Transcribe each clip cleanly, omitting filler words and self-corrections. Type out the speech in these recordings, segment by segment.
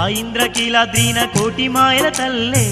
ఆ ఇంద్రకీలాద్రిన కోటి మాయల తల్లే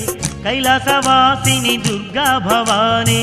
కైలాసవాసిని దుర్గా భవానీ.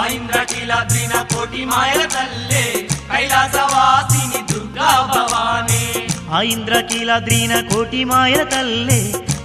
ఆ ఇంద్రకీలాద్రిన కోటి మాయల తల్లే కైలాసవాసిని దుర్గా భవానీ. ఆ ఇంద్రకీలాద్రిన కోటి మాయల తల్లే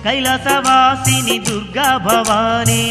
కైలాసవాసిని దుర్గా భవానీ.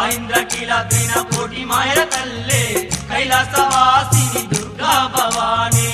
ఆ ఇంద్రకీలాద్రిన కోటి మాయల తల్లే కైలాసవాసిని దుర్గా భవానీ.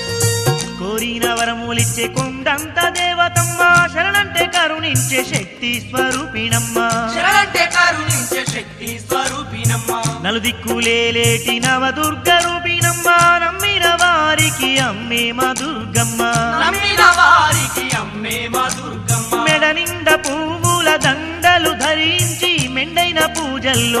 కోరిన వరములిచ్చే కొండంత దేవతమ్మ, శరణంటే కరుణించే శక్తి స్వరూపిణమ్మ. శరణంటే కరుణించే శక్తి స్వరూపిణమ్మ. నలుదిక్కులేటి నవదుర్గ రూపిణమ్మ, నమ్మిన వారికి అమ్మే మా దుర్గమ్మ. నమ్మిన వారికి అమ్మే మా దుర్గమ్మ. మెడ నిండ పువ్వుల దండలు ధరించి మెండైన పూజల్లో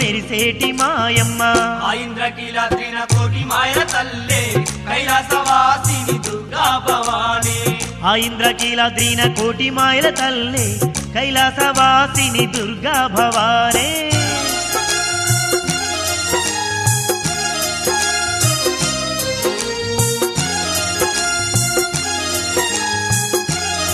మెరిసేటి మాయమ్మ. ఆ ఇంద్రకీలాద్రిన కోటి మాయల తల్లే కైలాసవాసిని దుర్గా భవానీ. ఆ ఇంద్రకీలాద్రిన కోటి మాయల తల్లే కైలాసవాసిని దుర్గా భవానీ.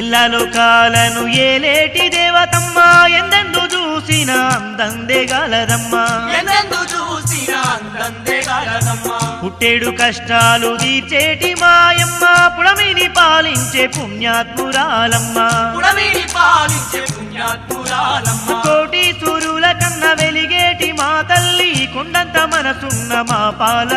ఎల్ల లోకాలను ఏలేటి దేవతమ్మ, ఎందెందు చూసిన అందందే గలదమ్మ. ఎందెందు చూసిన అందందే గలదమ్మ. పుట్టేడు కష్టాలు తీర్చేటి మాయమ్మ, పుడమిని పాలించే పుణ్యాత్మురాలమ్మ. పుడమిని పాలించే పుణ్యాత్మురాలమ్మ. కోటి సూర్యుల కన్న వెలిగేటి మా తల్లి, కొండంత మనసున్న మా పాల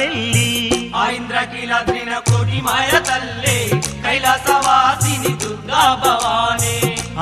వెళ్ళి. ఆ ఇంద్రకీలాద్రిన కోటి మాయల తల్లే కైలాసవాసిని దుర్గా భవానీ.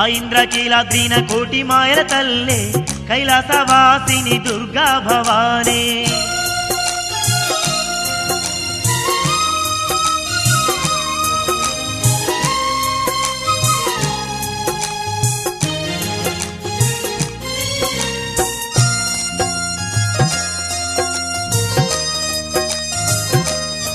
ఆ ఇంద్రకీలాద్రిన కోటి మాయల తల్లే కైలాసవాసిని దుర్గా భవానీ.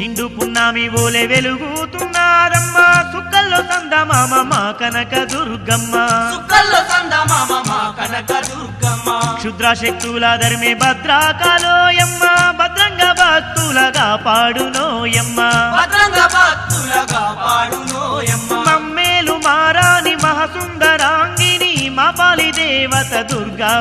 నిండు పున్నామి ఓలే వెలుగుతున్నారమ్మ, సుక్కల్లో సందమామ మా కనక దుర్గమ్మ. సుక్కల్లో సందమామ మా కనక దుర్గమ్మ. క్షుద్రశక్తుల ధర్మే భద్రాకాలోయమ్మ, భద్రంగా భక్తులగా పాడునోయమ్మ. భద్రంగా భక్తులగా పాడునోయమ్మ. మమ్మేలు మారాని మహసుందరాంగిని, మా పాలి దేవత దుర్గా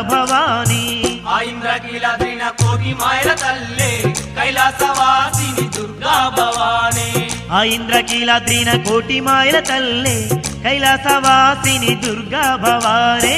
భవానీ. ఆ ఇంద్రకీలాద్రిన కోటి మాయల తల్లే కైలాసవాసిని దుర్గా భవానీ. ఆ ఇంద్రకీలాద్రిన కోటి మాయల తల్లే కైలాసవాసిని దుర్గా భవానీ.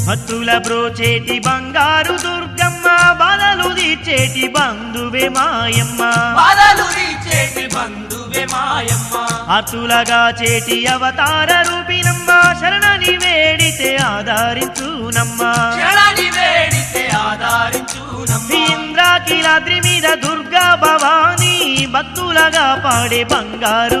భక్తుల బ్రోచేటి బంగారు దుర్గమ్మ, బాధలు తీర్చేటి బంధువే మాయమ్మ. బాధలు తీర్చేటి బంధువే మాయమ్మ. అతులగా చేటి అవతార రూపినమ్మ, శరణని వేడితే ఆధారించునమ్మ. శరణని వేడితే ఆధారించునమ్మ. ఇంద్రకీలాద్రి మీద దుర్గా భవానీ, భక్తులగా పాడే బంగారు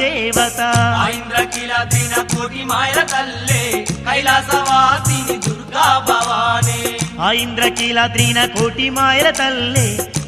దేవత. ఆ ఇంద్రకీలాద్రిన కోటి మాయల తల్లే కైలాసవాసిని దుర్గా భవానీ. ఆ ఇంద్రకీలాద్రిన కోటి మాయల తల్లే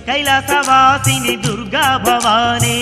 కైలాసవాసిని దుర్గా భవానీ.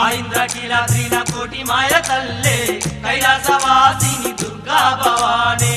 ఆ ఇంద్రకీలాద్రిన కోటి మాయల తల్లే కైలాసవాసిని దుర్గా భవానీ.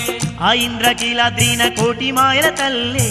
ఆ ఇంద్రకీలాద్రిన కోటి మాయల తల్లే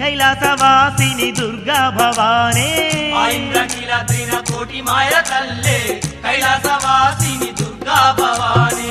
కైలాసవాసిని దుర్గా భవానీ. ఆ ఇంద్రకీలాద్రిన కోటి మాయల తల్లే కైలాసవాసిని దుర్గా భవానీ.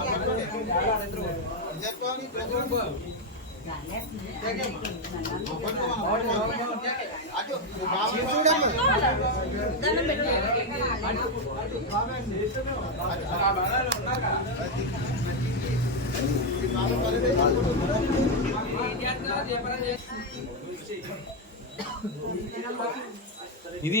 ఇది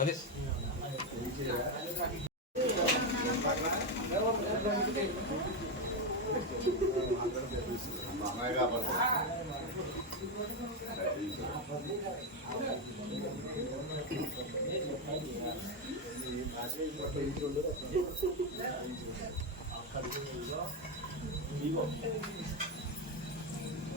అదే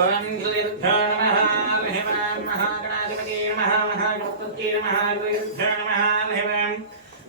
ఓం శ్రీరుద్ధ్యో నమః హరిహమాన్ మహాగణాధిపతే నమః మహాగణపతే నమః శ్రీరుద్ధ్యో నమః హరిహమాన్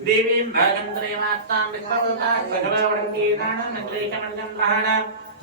దేవీం భాగంత్రేమాస్తాం విశ్వరూపాః సకలవడంతి దానం నత్రైకమర్జం రహణ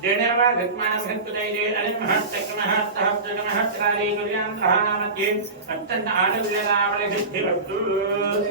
జేనర్వా గత్మానం హంతుదైదే అలిమహత్తకమహత్తహత్తకమహత్తకారీ గుర్యాం రహణ మధ్యే అత్యంత ఆనందరావళి సిద్ధివస్తు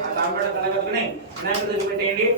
ఆ తాంబడ కలగలుగునే నన్ను పెట్టేయండి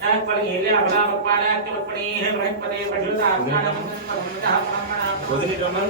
नागपति हेले अपना बप्पाला के बप्पणी है बृहस्पति पशुता आत्मानम ब्रह्मणः ब्रह्मणः वदनी कमल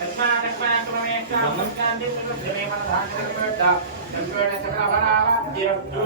तस्मा क्रमे का मुक्तांति सर्वधने प्रधान करता संकट सकला बरावा दिवस्तु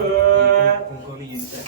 कुंकोली इनसाइड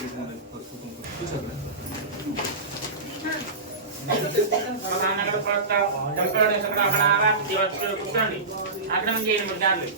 प्रधान कर प्रता संकट सकला बरावा दिवस्तु कुंडी अग्नम जी मुद्दाले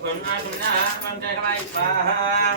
Kunna kunna manjakamai swaha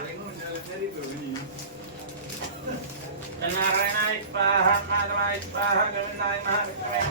Kannaranai swaha madhavai swaha Govindai mahavikrame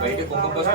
బయట కుక్క బస్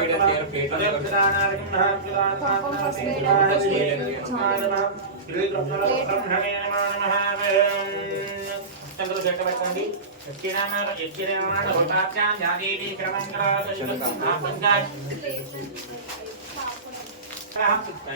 చంద్రుడు జట్ట పెట్టండి ఎక్కిరామాన హోతాత్యాం యాదేవి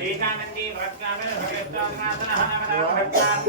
ఏకానంది వ్రత్కామే భగవత్తాసనః నమః భక్తాం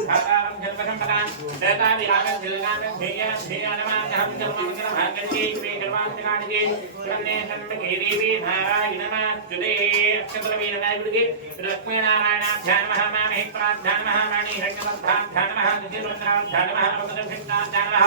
జన్మసంపదాం దేతా విరాగం దిలగానం ధేయం ధేయానమానహం జన్మమంగళం భాగంతి శ్రీ గర్వాంతకానికే కన్నే కన్మకే దేవి నారాయణమాస్తుతే అక్షతరవీర నాయకుడికి లక్ష్మీనారాయణాభ్యాం నమః మామహి ప్రార్థాం నమః వాణి హిరణ్యవర్ధాభ్యాం నమః దివ్యవందనాభ్యాం నమః అవగతభిష్టాభ్యాం నమః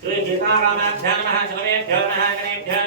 श्री सीतारामाभ्यां नमः सर्वेभ्यो नमः गणेभ्यो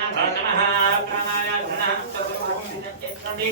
नमो नमः प्राणाय नमः सर्वभूमिश्चेष्टि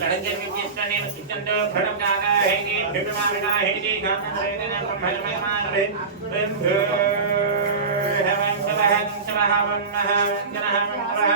गणजन्मिष्टने सिद्धन्तो भडं गागा हेदि भिमाविना हेदि गानरेदन ब्रह्मजमयमानवे ब्रह्मो हवं सवहं सवहवं महवंजनः मंत्रः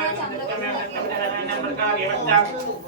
प्रकार्यवत्ता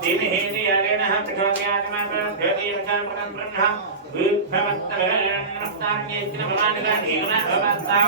देवी हेदि यागेनः प्रकार्यात्मा प्रदेवतां ब्रह्म भवत्तरन्नस्तान्येन भवानुगा नीलमा भवत्ता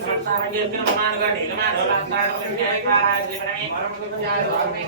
भवत्तारन्येन भवानुगा नीलमा भवत्ता विजयकाराय जीवने परमगुरुजाय धर्मे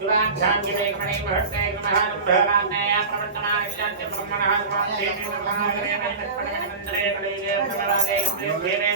दुराध्यान्विते कमणे महत्ते महान भवानय प्रवर्तमान विचार्य ब्रह्मणः स्वामेन महागणे मन्त्रे कलेजे भगवाने प्रेमे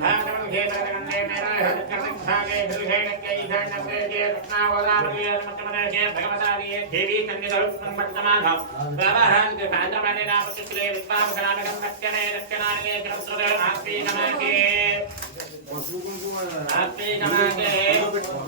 भागवत घेतकन्ने मेरा हरकर्णभागे दुर्घेणके इधर्णके रत्नावदामलिय मतमनके भगवतारिये देवी कन्निधौ संपत्तमानः बाबाहं के भाद्रपदे नाम चित्रे विद्वांसनामकं रक्षणे रक्षणार्गे क्रमसुरे आस्ते नमके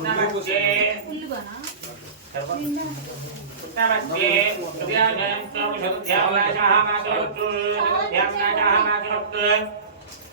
नमस्ते नमस्ते हृदयागं प्रभुध्यावाचाः मातरत्तु ध्यानाचाः मातरत्तु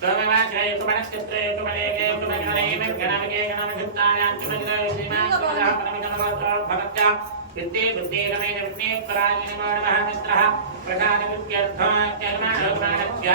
तमवाचये कुमनक्षत्रे कुमलेके कुमगणे गणमके गणमचित्तायां कुमगणे श्रीमान् परमितमवत्र भवत्या विद्ये बुद्धे रमेण विद्ये परायण नमो नमः मित्रः प्रसादविद्यर्थं कर्मणोपमानस्य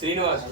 శ్రీనివాస్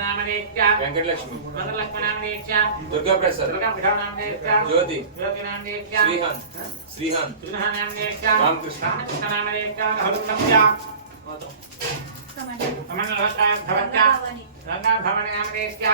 नामनेत्य వెంకటలక్ష్మి मंगलक्ष्मनामनेत्य దుర్గా ప్రసాద్ दुर्गाप्रसादनामनेत्य జ్యోతి ज्योतिनामनेत्य శ్రీహాన్ श्रीनामनेत्य रामकृष्ण रामकृष्णनामनेत्य हरुणस्य भवत्य गंगा भवन नामनेत्य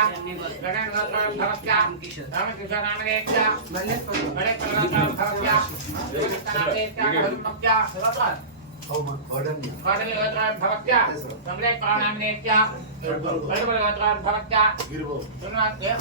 गणेशगोत्र भवत्य रामकृष्ण नामनेत्य गणेश भवत्य नामनेत्य हरुणस्य కోటమి గోత్రాన్ భవత్య సంలే ప్రాణామనేత్య వైడుబల గోత్రాన్ భవత్య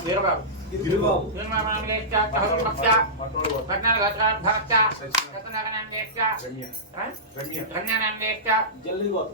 వీరబాబు వీరబాబునేత్య కహరుమత్య పట్నాల గోత్రాన్ భవత్య రత్నగణామనేత్య రమ్యానామనేత్య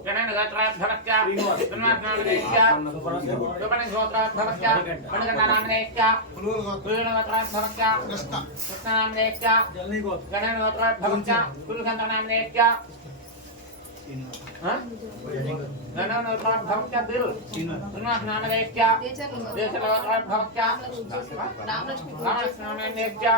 గణన గోత్రాన్ భవత్య శ్రీనివాసనామనేత్య సుపని గోత్రాన్ భవత్య మణికంఠనామనేత్య పురుణ గోత్రాన్ భవత్య కృష్ణనామనేత్య గణన గోత్రాన్ భవత్య కులకంఠనామనేత్య भवत्या दिल नामनेत्या भवत्या रामकृष्णनामनेत्या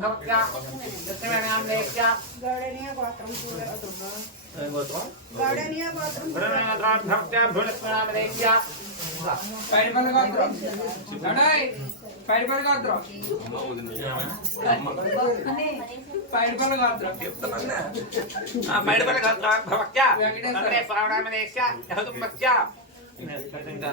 भवत्या दशमनामनेत्या भवत्या भूलनामनेत्या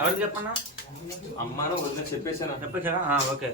ఎవరు చెప్పన్నా అమ్మాను వదిన చెప్పేశాను. చెప్పేసారా ఓకే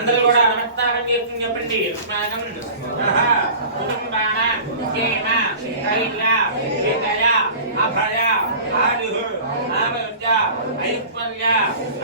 అందరూ కూడా నమస్కారం చేస్తుంది చెప్పండి. కుటుంబాన క్షేమ కైల విజయ అభయ ఆయుః ఆరోగ్య ఐశ్వర్య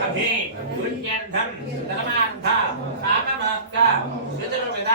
అభి పుణ్యర్థం ధర్మార్థ కామమోక్ష చతుర్విధ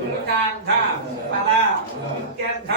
పురుషార్థ ఫల ఇత్యర్థ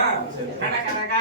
కనకనక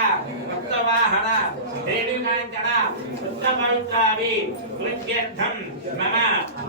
భక్తవాహన దేవీకాంచన పుష్పపవిత్రాది పుణ్యర్థం మమ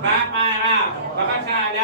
పాపాయ పవకాయ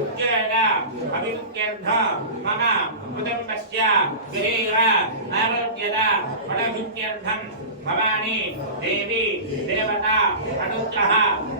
ఉజ్జయ అభివృద్ధ్యర్థ మమ కుటుంబస్య శరీర ఆరోగ్యద ఫలసిద్ధ్యర్థం భవాని దేవి దేవత అనుగ్రహ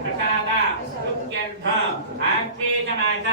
ప్రసాద సుఖ్యర్థ ఆశ్వేషమాస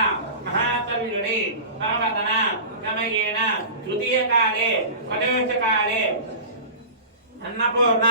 మహాకల్యుని పర్వతన సమయేన తృతీయకాలే ప్రదేశకాలే अन्नपूर्ण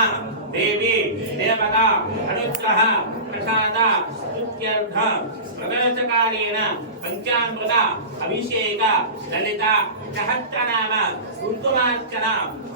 देवी देवता अनुग्रह प्रसाद इत्यर्थ प्रवेशकालेन पंचामृत अभिषेक ललित सहस्रनाम कुंकुमार्चन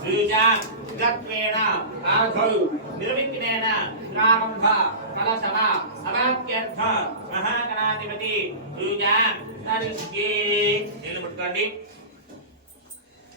श्रीजा गत्वेन आघौ निर्विघ्नेन प्रारंभ कलशव अवाप्त्यर्थ महागणाधिपति श्रीजा करिष्ये निलमुट्कोंडि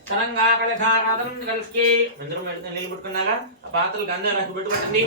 తరంగా కళారాధన కలిసి అందరం పెడితే నీళ్ళు పుట్టుకున్నాగా ఆ పాత్రలకు అందరూ రాసి పెట్టుకోండి.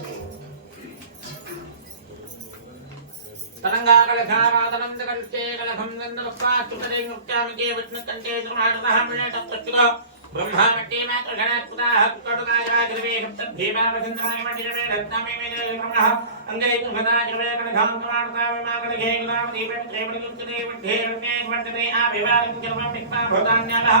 తరంగా కళారాధనం కలిసే కలహం గంధవస్వాచుతరే నృత్యామికే విష్ణుకంటే దుర్మార్గమహమినేతత్తులో బ్రహ్మావతి మాతృగణాత్మతాః కడుగాజాగ్రవే సప్తభీమావచంద్రాయ మణిరవే రత్నమే మేదే బ్రహ్మః అంగైకు భదాగ్రవే కలఘం కమార్తావే మాకలఘే గుణామదీపే త్రేమణికుత్తరే వడ్ఢే రమ్యే వర్తతే ఆవివారిం జన్మం నిక్మా భూతాన్యాలః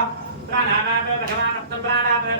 ప్రాణానామే భగవానప్తం ప్రాణామే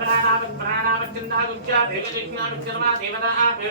ప్రాణావచ్చిందాగుచ్చ భేగదిష్ణావిచ్చర్మా దేవతా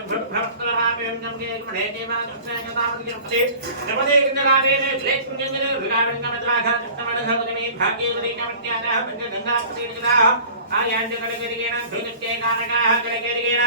భ్రమస్తరామేం జంగే గుణే దేవా దృష్ణేగతావతిర్పతే నమదే గింజరావేనే శ్రేష్ఠంజంగరే రుగావింగమద్రాఘ కృష్ణమడఘవదమే భాగ్యేవదీకమత్యాదః పంచగంగాపతిర్జనాః ఆయాంజకలగిరిగేణ ధృనిత్యే కారకాః కలగిరిగేణ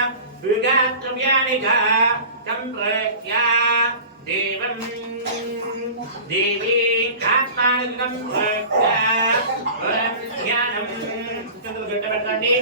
రుగాత్రవ్యాని చ సంప్రత్యా దేవం దేవీ ఆత్మానికం ధ్యానం గట్టబెట్టండి.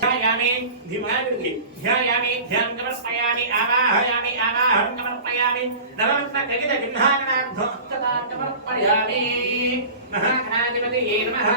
ధ్యాయామి ధిమానికి ధ్యాయామి ధ్యానం సమర్పయామి ఆవాహయామి ఆవాహనం సమర్పయామి నవరత్న ఖగిత గిన్నాగణార్థం సమర్పయామి. మహాగణాధిపతి నమః.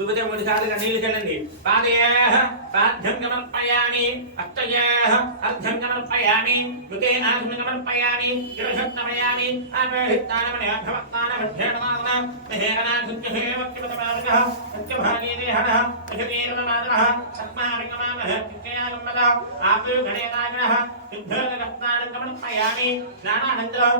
విభజన 3 సార్లుగా నీళ్లు చల్లండి. పాదయాః పాద్యం సమర్పయామి హస్తయాః అర్ధం సమర్పయామి కృతే ఆత్మ సమర్పయామి శిరసత్తమయామి ఆపేహితానమయాధవత్తానమధ్యేనమాన మహేరణాధుత్యసేవక్తిపదమార్గః సత్యభాగే దేహనః అశతేర్వమాదనః తస్మావికమామః చిత్తయాగమ్మదః ఆపే గణేనాగణః యుద్ధరగత్తానం సమర్పయామి స్నానానంతరం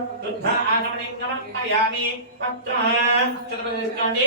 శుద్ధ ఆగమనం సమర్పయామి పత్రః చతుర్దశికండి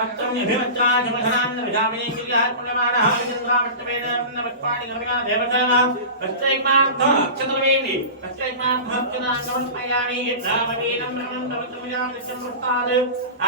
पत्रं निभिवच्चाजमधनान् विजामिने किर्यात् पुण्यमानः चन्द्रावट्टवेन नवत्पाणि गर्भगा देवताः तत्रैमार्थ चतुर्वेदि तत्रैमार्थ चतुराङ्गमर्पयामि यद्धामवेदं ब्रह्मं तवत्रमिजामित्यं वृत्तात्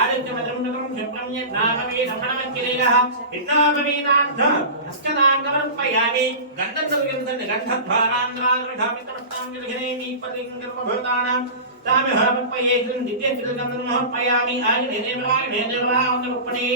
आदित्यमदं नगरं क्षिप्रं यद्धामवेदं प्रणवच्चिरेगः यद्धामवेदार्थ अष्टदाङ्गमर्पयामि गन्धर्वगन्धन् गन्धद्वारान्द्रान्द्रधामितमस्तां निर्घनेमि पतिङ्गर्भभूतानां तामिहपयेकं दिव्यचित्रगन्धर्मर्पयामि आयुधेदेवरायुधेदेवरावन्दरुपणे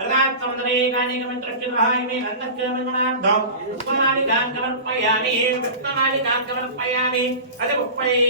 रदात्समुद्रे गानिकमित्रश्चित्रहाय मे गन्धक्यमन्मनार्धं पुष्पमालिकाङ्कमर्पयामि पुष्पमालिकाङ्कमर्पयामि अदपुष्पैः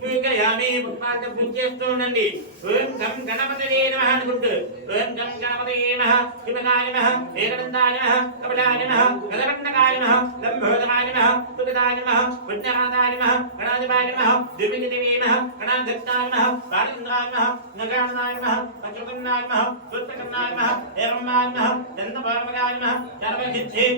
पूजयामि पुष्पार्घ्यपूज्यस्तु नन्दि ओं गं गणपतये नमः अनुకుంటూ ओं गं गणपतये नमः शिवगाय नमः एकदन्ताय नमः कपिलाय नमः गगनकाय नमः लम्भोदराय नमः तुगदाय नमः विघ्नराजाय नमः गणाधिपाय नमः दिव्यदेवे नमः गणाध्यक्षाय नमः कालेन्द्राय नमः नगानाय नमः पंचकन्नाय नमः सुत्तकन्नाय नमः एरम्माय नमः दन्तवर्मगाय नमः सर्वसिद्धि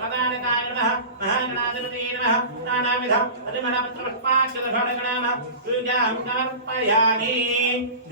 प्रदानकाय नमः महागणाधिपतये नमः नानाविध परिमलपत्रपुष्पाक्षरफलगणामः पूजां समर्पयामि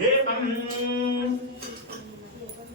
दीपं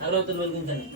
अगरबत्తులు వెలిగించండి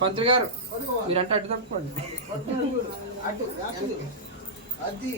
పంతులు గారు మీరంటే అడ్డు తప్పుకోండి. అది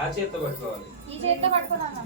ఆ చేత్తో పట్టుకోవాలి. ఈ చేత్తో పట్టుకున్నాను.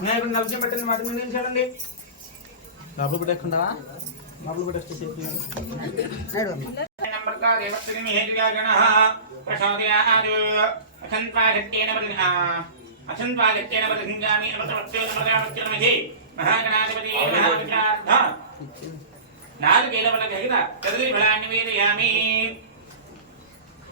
వినాయకుడు నవ్వు పెట్టండి మాట మీద చూడండి. డబ్బులు పెట్టకుండా డబ్బులు పెట్టేస్తే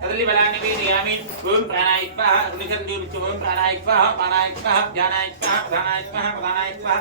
कदली बलानि वेदयामि ओम प्राणाय स्वाहा निषद्यो विच्छ ओम प्राणाय स्वाहा प्राणाय स्वाहा ध्यानाय स्वाहा प्रधानाय स्वाहा प्रधानाय स्वाहा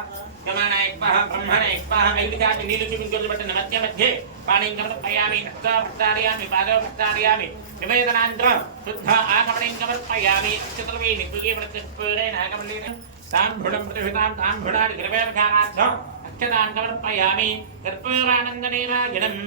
गमनाय स्वाहा ब्रह्मणाय स्वाहा ऐदिकाति नीलचुकिंकल बटन मध्य मध्ये पाणिंगम पयामि हस्त प्रसारयामि पाद प्रसारयामि निवेदनांतर शुद्ध आगमनिंगम पयामि चतुर्वे निकुले प्रत्यस्परेण आगमनेन ताम्भुडं प्रतिहितां ताम्भुडान् ग्रवेवखानाथ अक्षतांगम पयामि कर्पूरानन्दनेराजनम्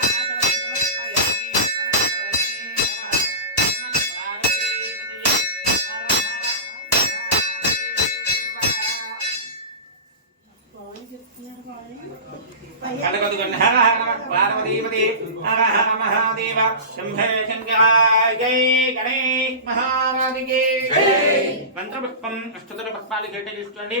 पार्वतीपति हर हर महादेव शंभे शंकराय जय गणेश महाराज की जय मंत्रपुष्पम अष्टोत्तर पुष्पालि केटगिस्तुंडी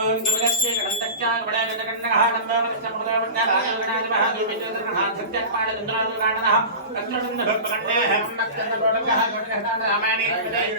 ओम गमगस्य गणंतच्च वडगणकण्डः नमोमस्य प्रदवन्नारायणाय महादेवचन्द्रः सत्यपाद चन्द्रानुराणः कत्रदन्न भक्तकण्डे हेमन्नच्चन्द्र प्रोडकः गणकहतान रामायणे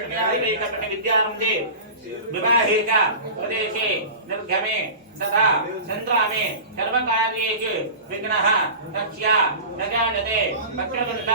विद्यारम्भे विद्यारम्भे विवाहिका प्रदेशे निर्गमे तथा संग्रामे सर्वकार्येषु विघ्नः तस्य न जायते वक्रतुण्ड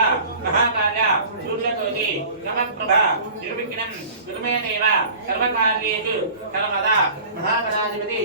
महाकाय सूर्यकोटि समप्रभा निर्विघ्नं कुरु मे देव सर्वकार्येषु सर्वदा महागणाधिपति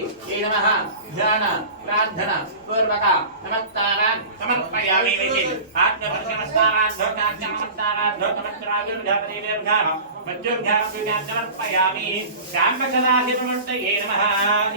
नमः ध्यान प्रार्थना पूर्वक नमस्कार సమర్పయామి సమర్పయామి శాంబకదాధిపమూర్తయే నమః.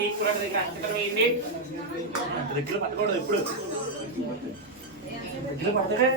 ఈ కూడా అష్టకరమైంది దగ్గర పట్టుకోవడం ఎప్పుడు దగ్గర పడతాడే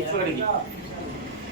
ఈశ్వరుడికి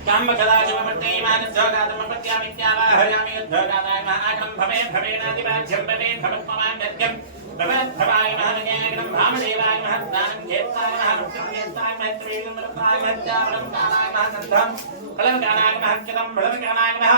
శాంబకదాధిపమూర్తయే మానసోగాతమపత్యామిత్యావాహయామి యుద్ధోగాతాయ మహాకం భవే భవేనాదివాజ్యం భవే భవత్మమాన్యత్యం భవద్భవాయ మహానజ్ఞాయగణం భామదేవాయ మహద్దానం జ్యేష్ఠాయ మహాభక్తిజ్యేష్ఠాయ మైత్రేయం వరదాయ మహత్యావరం కాలాయ మహానందం ఫలవకానాయ మహత్యతం బలవకానాయ మహ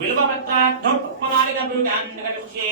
బిల్వపత్రార్థం పుష్పమాలిక పూజాన్నికరిష్యే.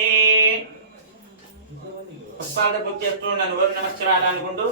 పుష్పాలతో పూజ చేస్తున్నాను. ఓం నమః శివాయ అనుకుంటూ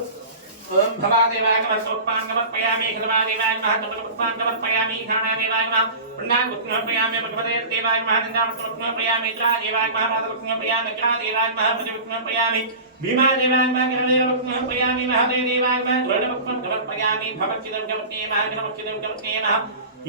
ఓం భవాదేవాయ నమః సోపాన్ సమర్పయామి ఖలవాదేవాయ నమః తపపుష్పాన్ సమర్పయామి ఖానాదేవాయ నమః పుణ్యాన్ సమర్పయామి భగవతే దేవాయ నమః నిందాం సమర్పయామి త్రాదేవాయ నమః పాదం సమర్పయామి త్రాదేవాయ నమః భుజం సమర్పయామి భీమాదేవాయ నమః కరవేర సమర్పయామి మహాదేవాయ నమః ద్రోణపుష్పం సమర్పయామి భవచ్చిదం కవత్నే నమః కవచ్చిదం కవత్నే నమః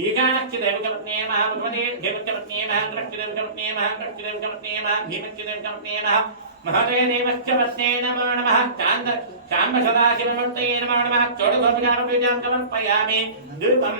ఈగానచ్చిదం కవత్నే నమః భగవతే దేవకవత్నే నమః ద్రక్షిదం కవత్నే నమః ద్రక్షిదం కవత్నే నమః భీమచ్చిదం కవత్నే నమః మహదేవశ్చవత్నే నమో నమః చాంద శాంబసదాశివమూర్తయే నమో నమః చోడగోపికారపూజాం సమర్పయామి ధూపం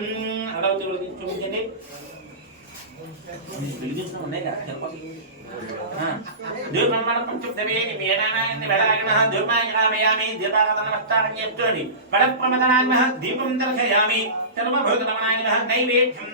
అరవతులు చూపించండి వెలిగించిన ఉన్నాయి కదా చెప్పండి. ధూపం పంచుదేవి నివేదనాన్ని వెళాగనః ధూపాయ రామయామి దీపారాధన నమస్కారం చేస్తోంది పరప్రమదనాయ దీపం దర్శయామి సర్వభూతరమణాయ నమః నైవేద్యం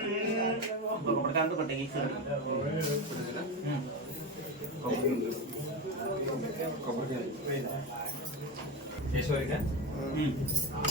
ఒకటికంటూ కొట్టే ఈశ్వరుడు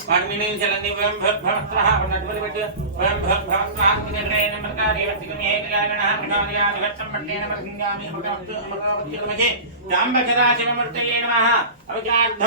పార్మినేంచలన్ని ఓం భవత్వః ఉన్నటువంటి పెట్టి ఓం భవత్వః నిగ్రహేణ మర్కాదేవతికమే ఏకగాగణః ప్రకార్యాది వత్సం పట్టేన మర్సింగామి భగవంతు అమరావతిలమగే జాంబకదాశివమూర్తయే నమః అవగార్ధ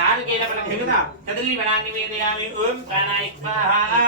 నారికేల ఫలభిగత తదల్లి వనాన్ని వేదయామి ఓం ప్రాణాయ స్వాహా.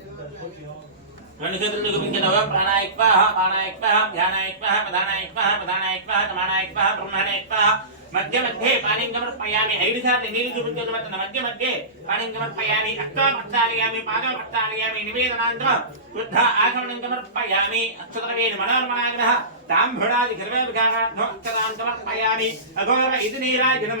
రెండు చేతులు చూపించిన ఓం ప్రాణాయ స్వాహా ప్రాణాయ స్వాహా ధ్యానాయ స్వాహా ప్రధానాయ స్వాహా ప్రధానాయ స్వాహా సమానాయ స్వాహా బ్రహ్మణాయ స్వాహా. మధ్య మధ్య పాణిం సమర్పయామి 5 సార్లు నీళ్ళు చూపించడం మధ్య మధ్య పాణిం సమర్పయామి అష్టం ప్రక్షాళయామి పాదం ప్రక్షాళయామి నివేదనాంతరం శుద్ధ ఆచమనం సమర్పయామి అక్షతరవేణ మనోన్మనాగ్రహ తాంబుడాది గర్వేర్ఘారార్థం అక్షతాం సమర్పయామి అఘోర ఇది నీరాజనం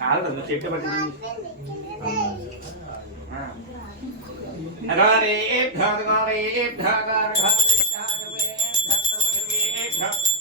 కాదు చెట్టు పట్టి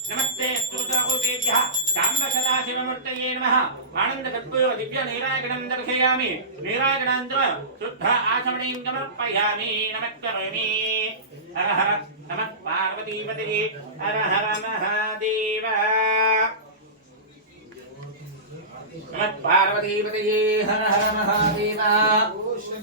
నమస్తే స్తోత్రభూతేభ్యః శాంబసదాశివమూర్తయే నమః ఆనందకర్పూర దివ్య నీరాజనం దర్శయామి నీరాజనాంతరం శుద్ధ ఆచమనీం సమర్పయామి నమస్కరోమి. హర హర నమః పార్వతీపతయే హర హర మహాదేవ నమః పార్వతీపతయే హర హర మహాదేవ.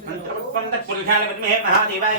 మంత్రపుష్పం తత్పురుషాయ విద్మహే మహాదేవాయ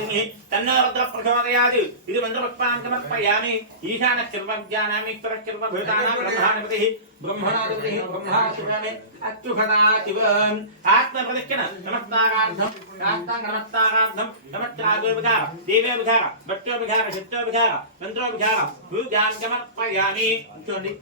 తన్నో రుద్రః ప్రచోదయాత్. ఇది మంత్రపుష్పాన్ సమర్పయామి. ఈశానః సర్వజ్ఞానామీశ్వరః సర్వభూతానాం బ్రహ్మాధిపతిః బ్రహ్మణాధిపతిః బ్రహ్మాశివామి అత్యుపదాతివం. ఆత్మప్రదక్షిణ నమస్కారార్థం శాస్త్రాంగ నమస్కారార్థం నమస్కారోపచార దేవేపచార భక్తోపచార శక్తోపచార మంత్రోపచార పూజాం సమర్పయామి. చూడండి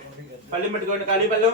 పల్లి పెట్టుకోండి ఖాళీ పళ్ళు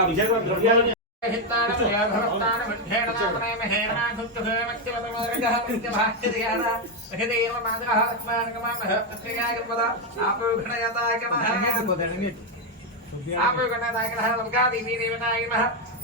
అభిషేకం ద్రవ్యాలు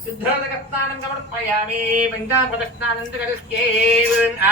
సిద్ధోదకస్నానం సమర్పయామి. పంచాపదస్నానం కరిష్యే.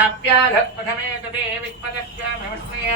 ఆప్యాధత్పథమే తదే విశ్వదస్యామవస్మయ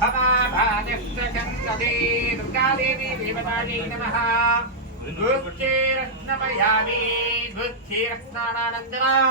భవాభాజస్సకందదే దుర్గాదేవి దేవతాయై నమః. గుచ్చేరస్నపయామి. గుచ్చేరస్నానానంతరం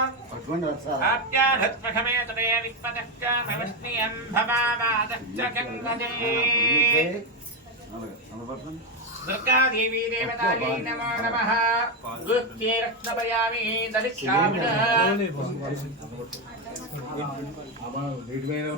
ఆప్యాధత్పథమే తదే విశ్వదస్యామవస్మయం భవాభాజస్సకందదే దుర్గాదేవి దేవతాయై నమో నమః. గుచ్చేరస్నపయామి దలిష్యామి. మీరు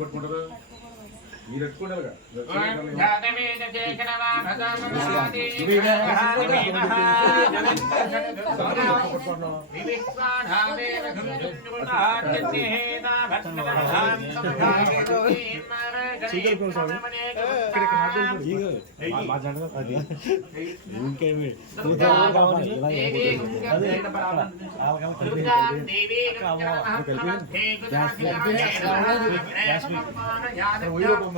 పెట్టుకుంటారు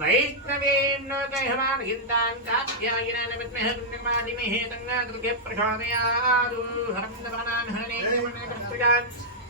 వైష్ణవేం లోకైహమాన్ హిందాన్ కాత్యాయన విద్మహే పుణ్యమాదిమహే తన్నాదుర్గే ప్రచోదయాదు హరం నమః హరే నమః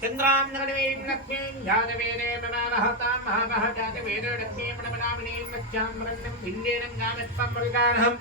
చంద్రాం నగవేం లక్ష్మీం జాతవేదే మమావహతాం మహావహ జాతవేదే లక్ష్మీం ప్రణమనామినీం లక్ష్యాం వరణం భిన్నేనం గామత్వం వల్గానహం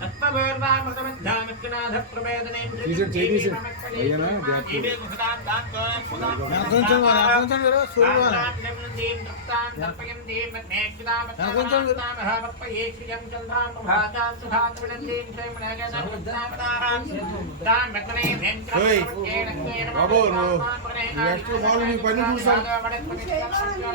తత్పూర్వామృతమధ్యామక్నాథ ప్రవేదనేం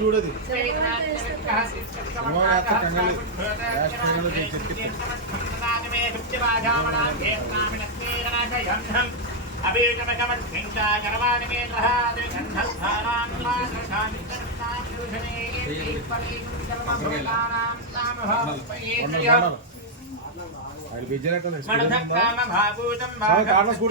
చూడదు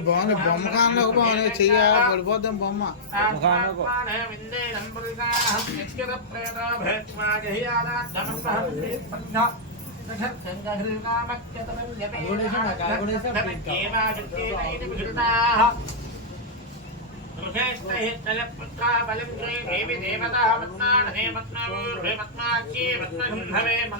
బాగుంది బొమ్మ కాలంలో బాగుంది చెయ్య పడిపోద్దాం బొమ్మ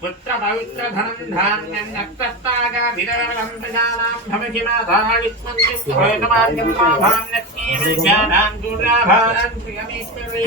పుత్ర పవిత్ర ధనం ధాన్యం నక్తస్తాగా విరవలం ప్రజానాం భవజిమాధాళిత్మంతి స్వైకమార్గం లాభాం లక్ష్మీం విద్యానాం దూరాభారం ప్రియమేశ్వరీ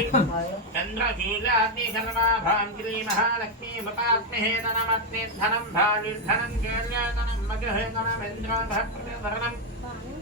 చంద్రశూలాగ్ని సర్వాభాం శ్రీ మహాలక్ష్మీ మపాత్మహే ధనమత్నే ధనం భాళిర్ధనం కళ్యాణం మగహేతనమేంద్రభరణం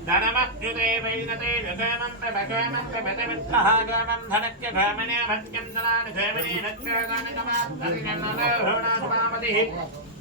ధనమత్యుతే వైగతే యుగమం ప్రభగమం ప్రభగమిత్రహాగమం ధనస్య ఘామనే భక్త్యం ధనాని ఘామనే నక్షదానకమాధరిణనలహోణాసుమామదిః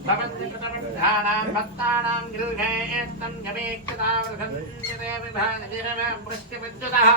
భవంతి కృతవృద్ధానాం భక్తానాం గృహేత్తం జమేక్షతావృధంజతే విభానజిరమ వృష్టివిద్యుతః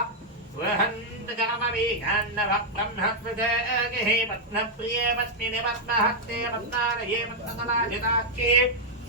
వహంత జనమవీఘాన్నవ బ్రహ్మత్వజగహే పద్మప్రియే పత్నిని పద్మహస్తే పద్మాలయే పద్మతలాజితాఖ్యే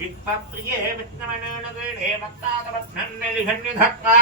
విత్ప్రియే విష్ణమణేణగేఢే పద్మాతపద్మన్నలిఘన్నిధత్తా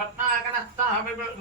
పద్మాకనస్థా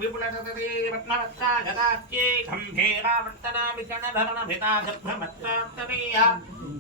విపులతదే పద్మవత్తా గదాఖ్యే గంభీరావర్తనాభిషణధరణభితా గర్భమత్తాత్తమీయ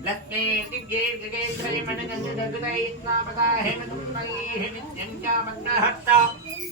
లక్ష్మీ దిగ్గే దిగే శ్రీమణిగంజగదైత్నాపదా హేమతుంబైః నిత్యం చ పద్మహత్తా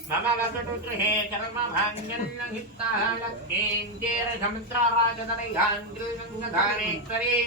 మమ వసటుగృహే కర్మభాంజన్యహిత్తా లక్ష్మీంజేరఘమిత్రారాజతనయాన్గృగంగధారేశ్వరీ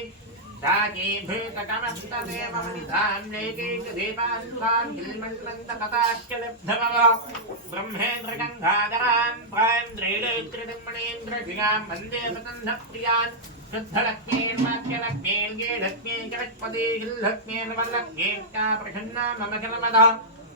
ब्रह्मेन्द्रगंगाधरान् प्रायन्द्रेन्द्रमणेन्द्रधियां वन्दे प्रतन्धप्रियान् शुद्धलक्ष्मीर्वाक्यलक्ष्मीर्गेलक्ष्मीर्लक्ष्मीर्वल्लक्ष्मीर्चा प्रसन्ना मम जलमदा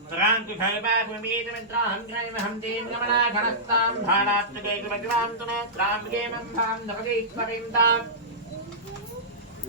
त्रान्तुषैवाग्वमीतमित्राहं त्रयमहं दें गमनाघनस्तां भाणात्मकैकवज्रां तुनेत्रां गेमं नवगैश्वरीं ताम्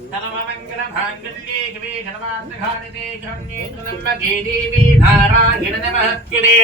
सर्वमङ्गलमाङ्गल्ये शिवे सर्वार्थघानिते शरण्ये त्र्यम्बके देवी नारायण नमस्ते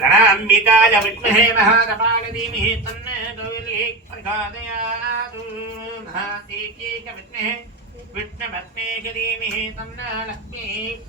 गणाम्बिकाय विद्महे महाकपाल धीमहि तन्नो गौरी प्रचोदयात् महादेव्यै च विद्महे విష్ణుమత్మేహ ధీమహి తన్నో లక్ష్మీ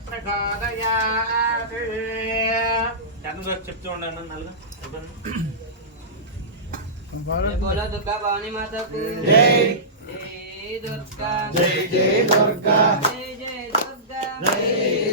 ప్రచోదయాత్. చంద్ర చెప్తూ ఉండండి నలుగు. बोलो दुर्गा भवानी माता की जय। जय दुर्गा जय जय दुर्गा जय जय दुर्गा जय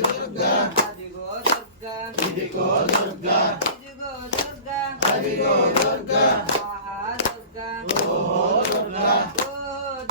दुर्गा अदिगो दुर्गा इदिगो दुर्गा इदिगो दुर्गा अदिगो दुर्गा आहा दुर्गा ओहो दुर्गा ओ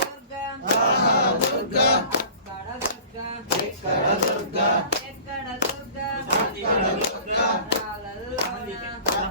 दुर्गा आहा दुर्गा अक्कड़ दुर्गा ఇక్కడ దుర్గా ఎక్కడ దుర్గా ఇక్కడ దుర్గా రాలల్లోన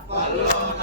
పల్లోన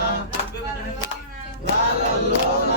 రాలల్లోన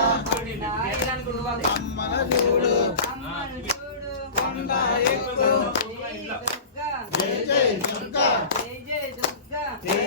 లాలల్లోన అమ్మన చూడు అమ్మను చూడు కొండ ఎక్కు జై దుర్గా జై జై దుర్గా జై జై దుర్గా జై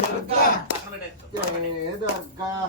దుర్గా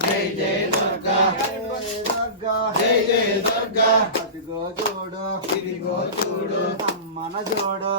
జై జై దుర్గా జై దుర్గా జై దుర్గా జై జై దుర్గా అదిగో చూడు ఇదిగో చూడు అమ్మన చూడు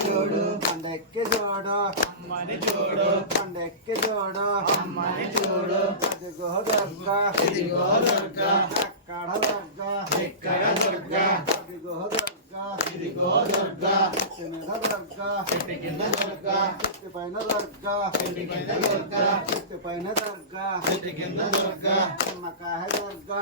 చూడు కొండెక్కి చూడు అమ్మని చూడు కొండెక్కి చూడు అమ్మని చూడు అదిగో దుర్గా ఇదిగో దుర్గా అక్కడ దుర్గా ఇక్కడ దుర్గా అదిగో దుర్గా ఇదిగో దుర్గా చెట్టు మీద దుర్గా చెట్టు కింద దుర్గా చెట్టు పైన దుర్గా చెట్టు కింద దుర్గా చెట్టు పైన దుర్గా చెట్టు కింద దుర్గా నిమ్మకాయ దుర్గా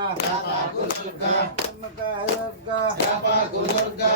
యాపాకు దుర్గా నిమ్మకాయ దుర్గా యాపాకు దుర్గా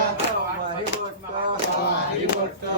వరి బొట్టు వారి బొట్టు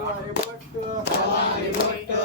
వరి బొట్టు వారి బొట్టు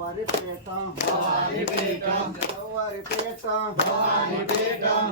వరి పీఠం వారి పీఠం వరి పీఠం వారి పీఠం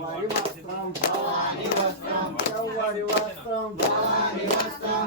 వరి వస్త్రం వారి వస్త్రం వరి వస్త్రం వారి వస్త్రం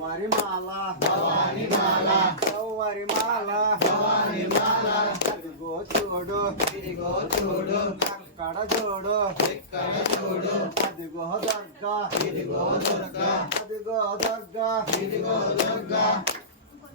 వరి మాల వారి మాల వరి మాల వారి మాల అదిగో చూడు ఇదిగో చూడు అక్కడ చూడు ఇక్కడ చూడు అదిగో దుర్గా ఇదిగో దుర్గా అదిగో దుర్గా ఇదిగో దుర్గా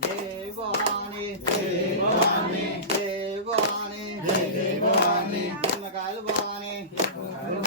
జై భవాని జై భవాని జై భవాని జై జై భవాని నిమ్మకాయలు భవాని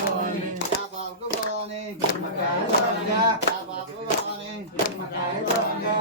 భవాని యాపాకు భవాని నిమ్మకాయ దుర్గా యాపాకు భవాని నిమ్మకాయ దుర్గా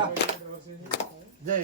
జై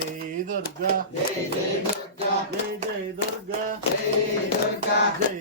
దుర్గా జై జై దుర్గా జై జై దుర్గా జై దుర్గా జై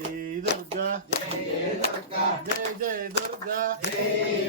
దుర్గా జై జై దుర్గా జై జై దుర్గా జై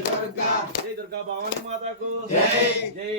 దుర్గా జై దుర్గా భవాని మాతకు జై జై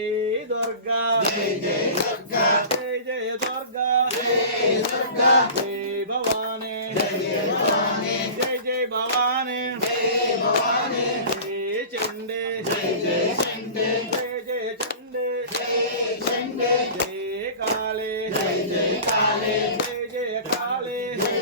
దుర్గా జై జై దుర్గా జై జై దుర్గా జై దుర్గా జై భవాని జై జై భవాని జై జై భవాని జై భవాని జై చండే జై జై చండే జై జై చండే జై చండే జై కాళే జై జై కాళే జై జై కాళే జై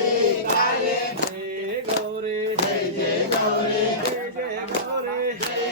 కాళే జై గౌరీ జై జై గౌరీ జై జై గౌరీ జై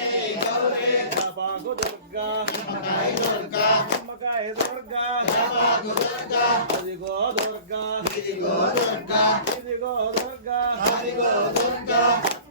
గౌరీ యాపాకు దుర్గా నిమ్మకాయ దుర్గా నిమ్మకాయ దుర్గా యాపాకు దుర్గా అదిగో దుర్గా ఇదిగో దుర్గా ఇదిగో దుర్గా అదిగో దుర్గా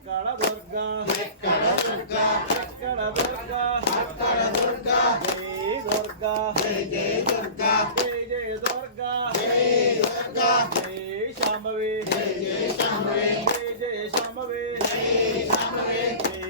అక్కడ దుర్గా ఎక్కడ దుర్గా అక్కడ దుర్గా అక్కడ దుర్గా జై దుర్గా జై జై దుర్గా జై జై దుర్గా జై దుర్గా జై శాంభవి జై జై శాంభవి జై జై శాంభవి జై శాంభవి జై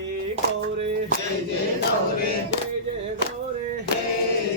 గౌరీ జై జై గౌరీ జై జై గౌరీ జై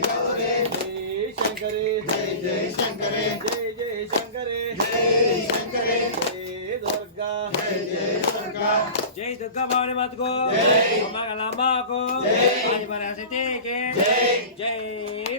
గౌరీ జై శంకరి జై జై శంకరి జై జై శంకరి జై శంకరి జై దుర్గా జై జై దుర్గా జై దుర్గా భవాని మాతకు జై. మంగళమ్మకు జై. ఆదిపరాశక్తికి జై. జై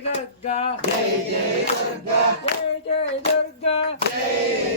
దుర్గా జై జై దుర్గా జై జై దుర్గా జై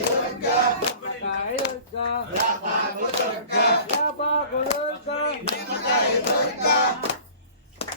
దుర్గా నిమ్మకాయ దుర్గా యాపాకు దుర్గా యాపాకు దుర్గా నిమ్మకాయ దుర్గా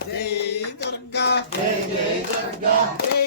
జై దుర్గా జై జై దుర్గా జై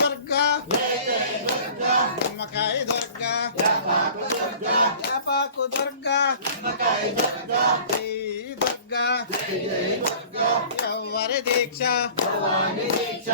దుర్గా జై జై దుర్గా నిమ్మకాయ దుర్గా యాపాకు దుర్గా యాపాకు దుర్గా నిమ్మకాయ దుర్గా జై దుర్గా జై జై దుర్గా ఎవరి దీక్ష భవాని దీక్ష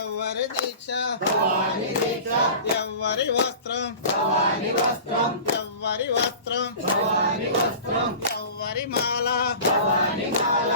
ఎవరి దీక్ష భవాని దీక్ష ఎవరి వస్త్రం భవాని వస్త్రం ఎవరి వస్త్రం భవాని వస్త్రం ఎవరి మాల భవాని మాల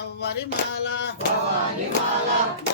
ఎవరి మాల భవాని మాల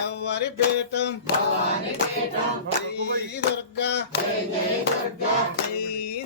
ఎవరి పీఠం భవాని పీఠం జై దుర్గా జై జై దుర్గా జై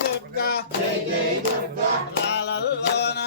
దుర్గా జై జై దుర్గా లాలల్లోన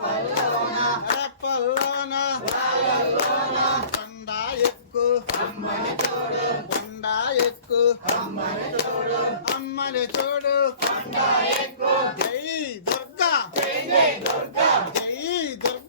పల్లోన రెప్పల్లోన రాలల్లోన కొండ ఎక్కు అమ్మని తోడు కొండ ఎక్కు అమ్మని తోడు అమ్మని చూడు కొండ ఎక్కు జై దుర్గా జై జై దుర్గా జై దుర్గా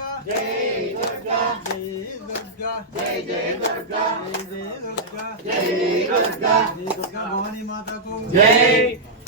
దుర్గా జై దుర్గా జై జై దుర్గా జై దుర్గా జై దుర్గా జై దుర్గా భవానీ మాతకు జై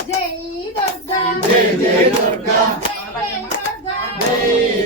జై దుర్గా జై జై దుర్గా జై దుర్గా జై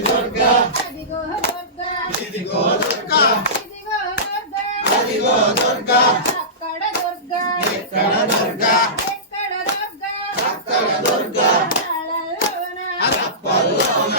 దుర్గా అదిగో దుర్గా ఇదిగో దుర్గా ఇదిగో దుర్గా అదిగో దుర్గా అక్కడ దుర్గా ఎక్కడ దుర్గా ఎక్కడ దుర్గా అక్కడ దుర్గా రాళ్ళలోన రప్పల్లోన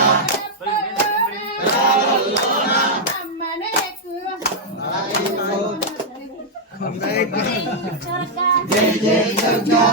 రాళ్ళలోన అమ్మనే ఎక్కు జై జై దుర్గా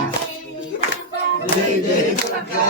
జై జై దుర్గా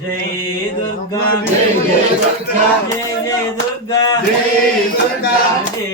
జై దుర్గా జై జై దుర్గా జై జై దుర్గా జై దుర్గా జై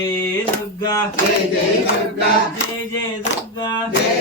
దుర్గా జై జై దుర్గా జై జై దుర్గా జై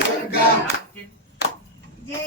దుర్గా జై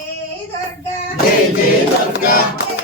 దుర్గా జై జై దుర్గా జై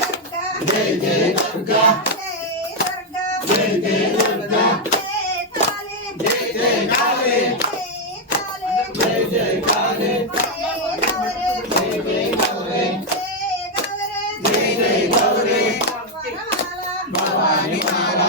దుర్గా జై జై దుర్గా జై దుర్గా జై జై దుర్గా జై కాళీ జై జై కాళీ జై కాళీ జై జై కాళీ జై గౌరీ జై జై గౌరీ వరమాల భవానీ మాల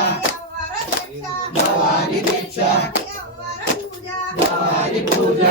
భవానీ దీక్ష భవానీ దీక్ష భవానీ పూజ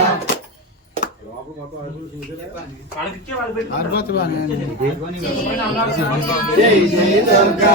జై జై దుర్గా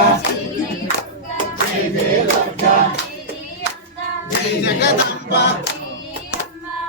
జై జై దుర్గా జై జగదంబ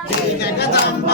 జై జగదంబ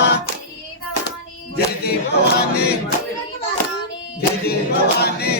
జై జై భవానీ జై జై భవానీ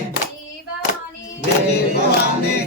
జై జై భవానీ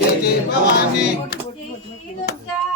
జై జై భవానీ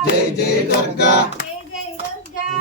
జై జై దుర్గా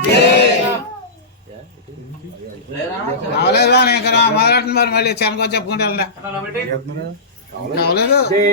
జై రావలేదు మొదలెట్టిన మరి మళ్ళీ చెనకొచ్చి చెప్పుకుంటే వెళ్ళా రావలేదు జై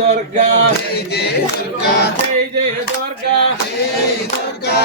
దుర్గా జై జై దుర్గా జై జై దుర్గా జై దుర్గా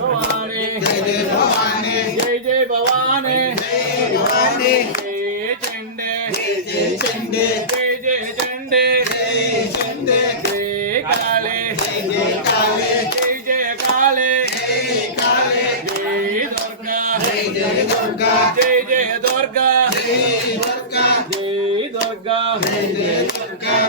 భవానీ జై జై భవానీ జై జై భవానీ జై భవానీ జై చండే జై జై చండే జై జై చండే జై చండే జై కాళీ జై జై కాళీ జై జై కాళీ జై కాళీ జై దుర్గా జై జై దుర్గా జై జై దుర్గా జై దుర్గా జై దుర్గా జై జై దుర్గా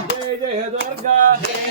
జై జై దుర్గా జై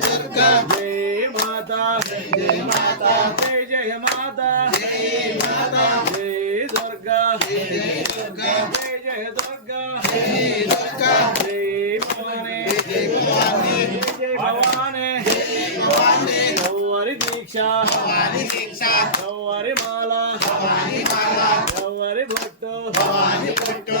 దుర్గా జై మాతా జై మాతా జై జై మాతా జై మాతా జై దుర్గా జై జై దుర్గా జై జై దుర్గా జై దుర్గా జై భవానీ జై భవానీ జై భవానీ జై భవానీ గౌరీ దీక్ష భవానీ దీక్ష గౌరీ మాల భవానీ మాల గౌరీ భట్టు భవానీ పట్టు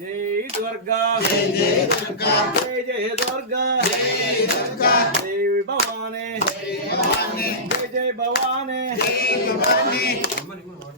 జై దుర్గా జై జై దుర్గా జై జై దుర్గా జై దుర్గా జై భవానీ జై భవానీ జై జై భవానీ జై భవానీ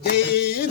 జై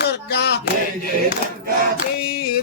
దుర్గా జై జై దుర్గా జై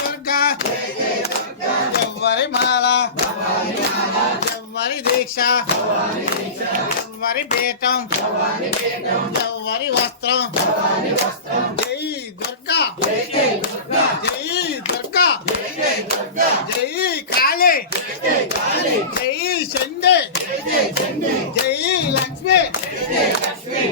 దుర్గా జై జై దుర్గా జవ్వరి మాల భవానీ మాల జవ్వరి దీక్ష భవానీ దీక్ష జవ్వరి పీఠం భవానీ పీఠం జవ్వరి వస్త్రం భవానీ వస్త్రం జై దుర్గా జై జై దుర్గా జై దుర్గా జై జై దుర్గా జై కాళీ జై జై కాళీ జై చండే జై జై చండే జై లక్ష్మి జై జై లక్ష్మి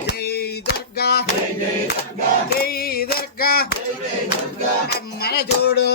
జై దుర్గా జై జై దుర్గా జై దుర్గా జై జై దుర్గా అమ్మన చూడు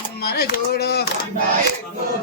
అమ్మన చూడు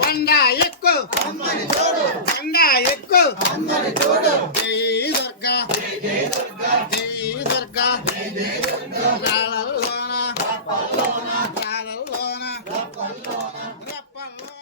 వంద ఎక్కు అమ్మన చూడు వంద ఎక్కు అమ్మన చూడు జై దుర్గా జై జై దుర్గా జై దుర్గా జై జై దుర్గా రాళ్ళలోన రప్పల్లోన రాళ్ళలోన రప్పల్లోన రప్పల్లోన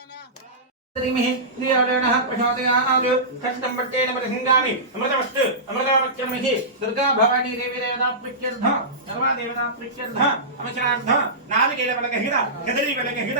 శ్రీమిహి శ్రీయాడేనః ప్రచోదయానాదు కష్టం పట్టేన పరిహింగామి అమృతమస్తు అమృతమచ్చర్మిహి దుర్గా భవానీ దేవి దేవతా ప్రీత్యర్థ సర్వా దేవతా ప్రీత్యర్థ అమచనార్థ నాలుగేల వలగహిద కదలి వలగహిద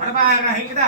అణపాయగహిద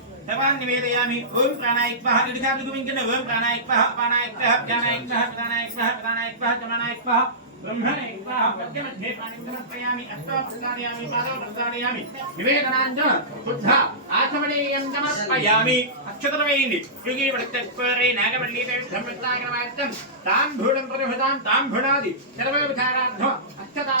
సర్వాన్ నివేదయామి ఓం ప్రాణాయక్వః నిడికాదుగు వింకన ఓం ప్రాణాయక్వః పానాయక్వః జ్ఞానాయక్వః ప్రాణాయక్వః ప్రాణాయక్వః జ్ఞానాయక్వః ब्रह्मणेक्वाः पद्यमध्ये पाणिं समर्पयामि अष्टौ प्रसारयामि पादौ प्रसारयामि निवेदनाञ्च शुद्ध आचमनीयं समर्पयामि अक्षतरवेयिनि युगे वृत्तस्वरे नागवल्ली देवी धर्मस्ताग्रवाक्यं ताम्बूलं प्रतिभृतां ताम्बूलादि सर्वविचारार्थ अक्षतां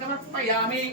समर्पयामि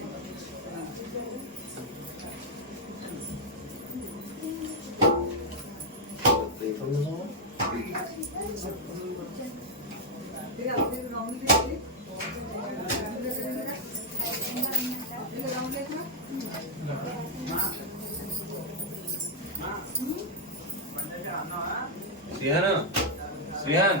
శ్రీహాన్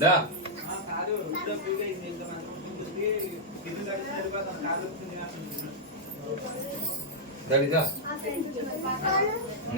దా దాడిదా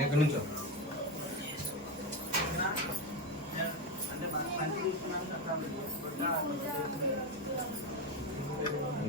ఎక్కడి నుంచో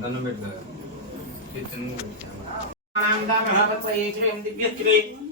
దండం పెట్టుదా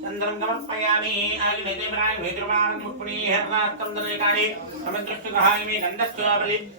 చంద్రం సమర్పయామి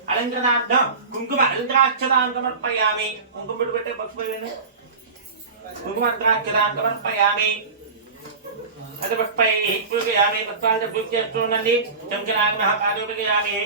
అలంకరణార్థ కుంకుమ అలంకరాక్షతాం సమర్పయామి కుంకుమ పెట్టు పెట్టే పక్షి కుంకుమ అలంకరాక్షతాం సమర్పయామి అది పుష్పై పూజయామి పుష్పాలతో పూజ చేస్తుండండి చంచనాగ్రహ పాదోపయామి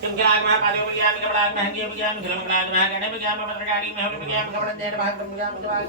Tinggalnya pada bagian kebelah bagian bagian dalam kebelah bagian bagian memperkali bagian kebelah dari bagian bagian bagian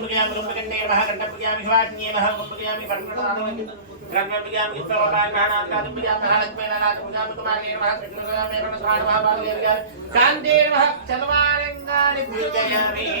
bagian bagian bagian bagian hiwatnya bagian bagian kerana bagian itu orang mana kerana bagian halat merah bagian kemarin bagian merah sarwa bagian kandir calawaran dari budayami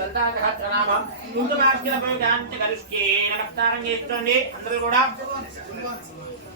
lantas hat nama untuk bagian bagian teruski naftaran itu ni antara bodoh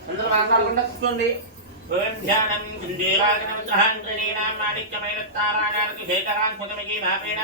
అందరూ మాట్లాడకుండా కూర్చోండి ధ్యానం మాణిక్యమైరత్తారాణానికి శేఖరాన్ ముదమికి మాపేణ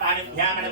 పాణిభ్యామణ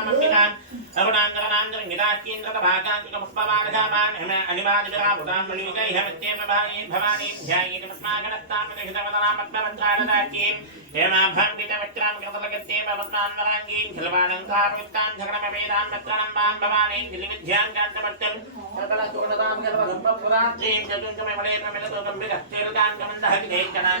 ఘటనాంతరనాంతరంగిదాకేంద్ర భాగాంతిక పుష్పవారసామాన్ అనివాదిభాభూతాన్మణికైహమత్యేమభాగేభవానీభ్యాయేతస్మాగణత్తామనిహితవదనామత్మమంత్రాణదాక్యీం హేమాభాండితవత్రాం కృతలగత్యేమ పద్మాన్వరాంగీం ఖిలవాణంకారవిత్తాం ఝగణమవేదాన్ మత్రాణం వాం భవానీం గిలివిద్ధ్యాం కాంతమత్తం సకల సోనదాం గర్వగంపపురాత్రీం జతుంకమవలే ప్రమిలతోకంబికస్తేరదాం కమందహకిదేకనాం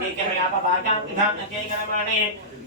కేకమయాపపాకాం కిధాం నకేకనమణే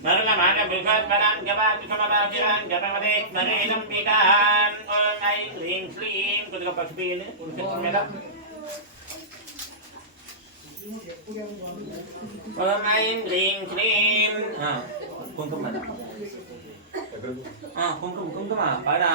మరల మాట బృహద్బలాం గవాకుకమలాభిరాం గపవదే స్మరేదం పికాం ఓం ఐం హ్రీం శ్రీం కొద్దిగా పసుపేయండి కొంచెం మీద ఓం ఐం హ్రీం శ్రీం కుంకుమ కుంకుమ పైన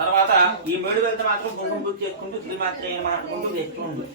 తర్వాత ఈ మేడు వెళ్తే మాత్రం కుంకుమ పూజ చేసుకుంటూ శ్రీమాత్రే కుంకుమ తెచ్చుకోండి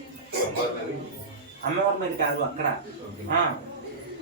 అమ్మవారి మీద కాదు అక్కడ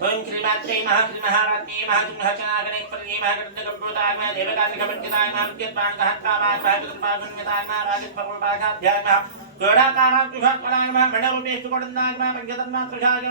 ఓం శ్రీమాత్రే శ్రీ మహారాజ్ఞే మహాసింహచనాగణేశ్వరీ మహాగణపూతాయ దేవకాశికపంచితాయ మహాత్యత్వాణకాహత్రావాధ్యాయ గోడాకారాయ మండరూపేశ్వరాయ పంచతన్మాత్రశాయ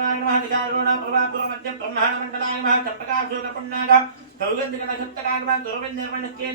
ప్రభాపురమధ్య బ్రహ్మాండమండలాయ చంపకాశూరపుణ్యాయ సౌగంధిక నక్షత్రాయ గౌరవన్యర్మణ్యే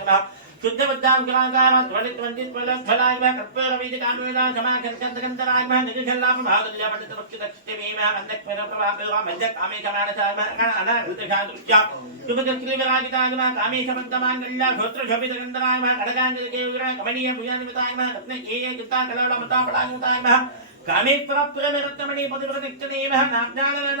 शुद्ध बुद्धां ग्रांगारा ध्वनित वंदित प्रलक भलाय में कत्पर वेद कामवेदा जमा गंधराय में निजलाभ भागल्य पंडित वक्षित दक्षिते में अंधक पर प्रभाव मज्जक कामे कमान चाय में अना ऋतघातुच्चा शुभ दक्षिणे विराजिताय में कामे शब्दमांगल्य गोत्र शोभित गंधराय में खड़गांग के विग्रह कमनीय भुजनिताय में रत्न ये युक्ता कलौड़ा मता पड़ांगताय में कामे प्रप्र रत्नमणि पतिव्रतक्षणेमः नाज्ञानन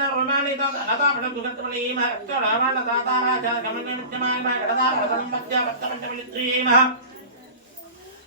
रोमानिता अनता फलगुगतमणेमः रक्षरावण दाता राजा गमन नित्यमायमः गडदा प्रथमं मध्य वत्तमण्डलित्रीमः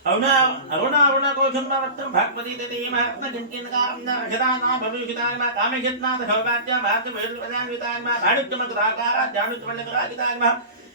अरुणा कोशुम्भवत्तं भक्पति देमः रत्नचिन्तिनकारं रक्षदाना भविष्यतायमः कामेशत्नाथ सौभाग्य भाग्य वेदवदान्वितायमः भाणुत्यमग्राकारा जानुत्वल्लकराजितायमः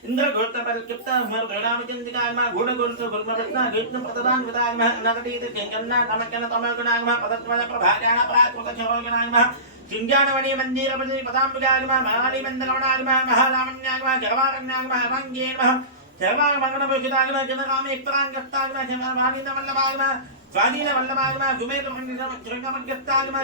इंद्र गोत्रपरिक्षिप्त स्मृतोनामचिन्तिकायमः गुणगुरुसु गुरुमरत्न गीत्न प्रतदान्वितायमः नगतीत चिङ्कन्ना तमक्कन तमगुणायमः पदत्वल प्रभाजान प्रात्वकशोगनायमः चिञ्जानवणी मन्दिरपति पदाम्बुजायमः महालिमन्दगमनायमः महालामन्यायमः जगवारण्यायमः रङ्गेयमः सर्वागमगणभूषितायमः जनकामेक्तराङ्गस्तायमः जनवाणीन्दवल्लभायमः स्वाधीनवल्लभायमः सुमेधमण्डितमग्रस्तायमः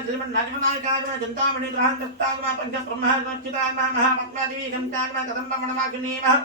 श्रीमन्नगरनायकायमः जनतामणिग्रहाङ्गस्तायमः पञ्चब्रह्मणश्चितायमः महापद्मादेवी गन्तायमः कदम्बमणवाग्नेयमः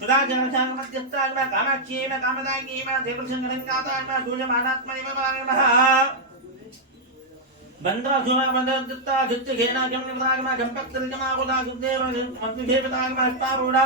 सुधाचरणशान्मध्यस्तायमः कामाक्षीयमः कामदायीयमः देवसङ्गरङ्गातायमः सूर्यमानात्मनिमः बन्द्रसुमदत्ता धित्यघेनागमनदागमः गम्पत्रिजमागुदा सुदेव मन्त्रिदेवतागमः अस्तारूढा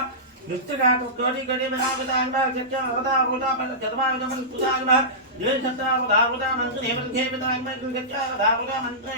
नित्यगातो कोटि कोटि महाविदागमः सत्यवदावदा चतुर्माविदमः सुदागमः देशत्रावदावदा मंत्र हेमलघेविदागमः दुर्गच्छावदावदा मंत्र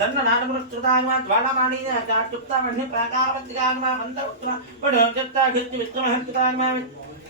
दन्ननानपुरस्त्रदागमः ज्वालामाणीय चाटुप्ता मह्नि प्राकारवत्तिगागमः मन्दपुत्र पढोजत्ता घित्ति विक्रमहत्तिगागमः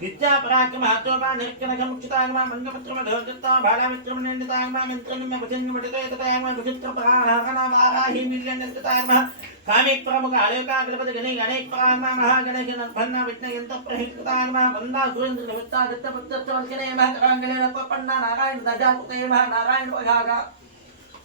विद्या पराक्रमात्मा निर्कनकमुक्षितागमा मंगपत्रमधोर्गता बालामित्रमनिन्दितागमा मंत्रनिम्न भजन्मडितयततागमा विचित्रपराहनावाराहि मिल्यन्यन्ततागमा कामिक प्रमुख आलोकाग्रपति गणेश अनेक परागमा महागणेश नभन्ना विघ्नयन्त प्रहिततागमा वन्दा सुरेन्द्र निवृत्ता दत्तपुत्रवर्षणे महकराङ्गलेन पपन्ना नारायण दजापुते नारायण वगागा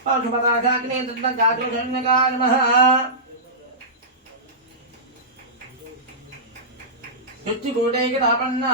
पाशुपदाघाग्ने दत्तगातो जन्यगाय नमः युक्तिकूटैकदापन्ना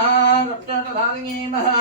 रक्तदालिने महा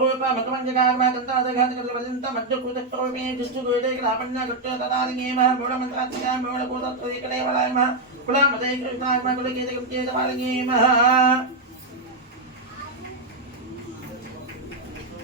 रूपा मकमञ्जगागमा कन्तादघातकल्पजन्त मध्यकूटस्वरूपे युक्तिकूटैकदापन्ना रक्तदालिने महा मूढमन्त्रात्मिका मूढकूटस्त्वैकदेवलाय महा कुलामदैकृतागमा कुलकेतकं महा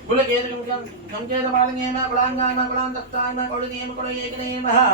कुलकेतकं चेतपालिने महा कुलाङ्गाय कुलान्तस्ताय कुलनेम महा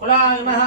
कुलाय महा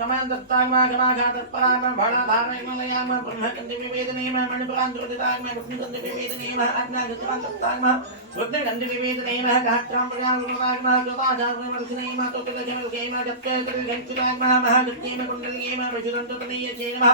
कमान्दत्तागमा कमाघातत्परागमा भाणाधारणैमलयागमा ब्रह्मकन्दिविवेदनेम मणिपुरान्तोदितागमा विष्णुकन्दिविवेदनेम अग्नागतवान्तत्तागमा रुद्रकन्दिविवेदनेम गात्राम्बरागमा कृताचार्यवर्षिनेम तोतिलजनलकेम गत्कैतरिगञ्चितागमा महागत्येम कुण्डलीयेम विशुदन्ततनीयचेम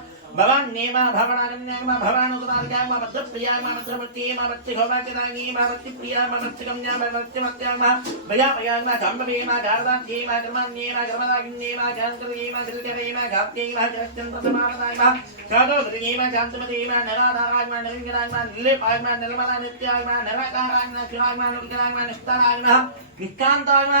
भवान्येम भवनागम्यागमा भवानुतरागागमा भद्रप्रियागमा भद्रमत्येम भक्तिघोभाग्यदागीम भक्तिप्रियागमा भक्तिगम्याम भक्तिमत्यागमा भयापयागमा गम्भीरेम गारदात्येम कर्मान्येम कर्मदागिन्येम गान्तर्येम गिरिकरेम घात्येम जगच्चन्द्रसमापदागमा कादोदृगेम कान्तमतेम नराधारागमा निरङ्गरागमा निलेपागमा निर्मला नित्यागमा निराकारागमा शिवागमा नुर्गरागमा निष्ठारागमा निष्कान्तागमा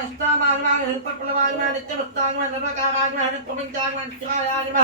निष्ठामागमा निर्पप्लवागमा नित्यमुक्तागमा निर्वकारागमा नित्यपञ्चागमा नित्यागमा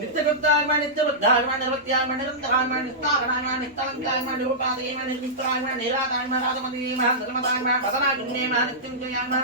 नित्यकृतागमा नित्यबुद्धागमा निर्वत्यागमा निरन्तरागमा निस्तारणागमा निस्तलङ्कागमा निरुपादेयमा निर्मित्रागमा निराकागमा राजमदेयमा निर्मतागमा पदनागिन्येमा नित्यञ्जयागमा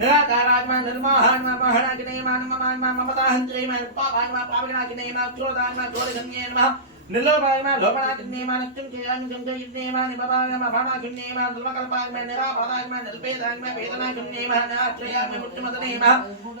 निराकारागमा निर्मोहागमा महणागिनेयमा नममागमा ममताहन्त्रेयमा निर्पापागमा पावगणागिनेयमा क्रोधागमा क्रोधगन्येयमा निर्लोभागमा लोभनागिन्येमा नित्यञ्जयागमा जञ्जयिन्येमा निभवागमा भाणागिन्येमा निर्मकल्पागमा निरापादागमा निर्भेदागमा वेदनागिन्येमा निराश्रयागमा मुक्तिमदनेयमा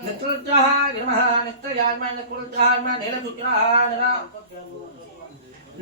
नित्रुद्रः गिरमः निस्त्रयागमा निकुरुद्रहागमा नीलशुक्राः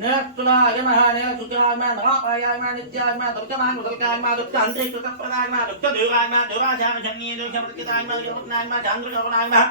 निरस्तुलागमः नीलशुक्रागमा नरापायागमा नित्यागमा दुर्गमागमा दुर्गागमा दुःखान्तरिकृतप्रदागमा दुःखदेवागमा दुराशानशन्ये दोषवर्जितागमा गिरमुग्नागमा चान्द्रकरुणागमा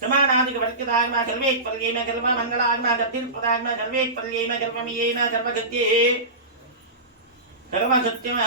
समानादिकवर्जितागमा गर्वेक्पर्येम गर्वमङ्गलागमा गतिर्पदागमा गर्वेक्पर्येम गर्वमीयेम गर्वगत्ये सर्वसत्यम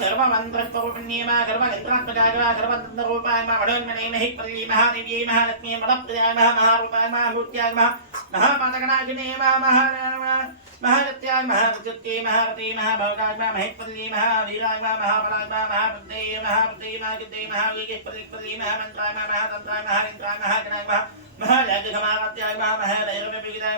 सर्वमन्त्रस्वरूपिण्येम सर्वगन्त्रात्मकागमा सर्वतन्त्ररूपागमा वडोन्मनेम हि पर्ये महादेव्ये महालक्ष्मी मदप्रदागमा महारूपागमा मूर्त्यागमा महापादगणागिनेम महारत्यागमा महारत्ये महारते महाभवगागमा महेश्वर्ये महावीरागमा महाबलागमा महापद्ये महापद्ये महागिद्ये महावीर्ये महामन्त्रागमा महातन्त्रागमा महारिन्द्रागमा महागणागमा महालग्नमारात्यागमा महादैरवविगिदाय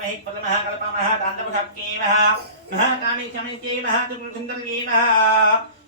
महेश्वर महाकल्पा महादान्तवशाक्ये महाकामी शमिके महात्रिपुरसुन्दर्ये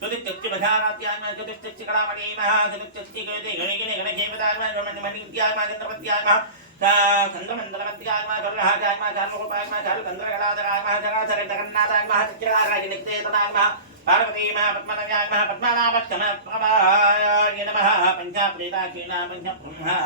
चतुश्चक्षुभधारात्यागमा चतुश्चक्षुकलामणे चतुश्चक्षुगणे गणे गणकेवदागमा गमनिमणित्यागमा चन्द्रपत्यागमा चन्द्रमण्डलमत्यागमा गरुडहागागमा चारुरूपागमा चारुचन्द्रकलाधरागमा चराचरजगन्नाथागमा चक्रागागिनित्येतदागमा पार्वती पद्मनाभयागमा पद्मनाभक्षमप्रभाय नमः पञ्चाप्रेताक्षीणा पञ्चब्रह्मा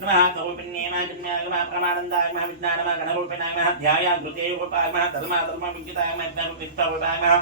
नमः कौपिन्येमा जन्यागमा प्रमानन्दागमा विज्ञानमा गणरूपिणागमा ध्यायागृते रूपागमा धर्माधर्मविज्ञितागमा ज्ञानप्रतिष्ठारूपागमा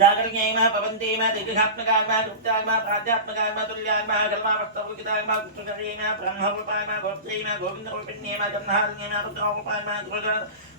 जागरणीयमा पवन्तेमा दीर्घात्मकागमा गुप्तागमा प्राध्यात्मकागमा तुल्यागमा कल्मावस्तवगितागमा कृष्णकरीमा ब्रह्मरूपागमा गोप्तेमा गोविन्दरूपिण्येमा जन्नाहरणीयमा रुद्ररूपागमा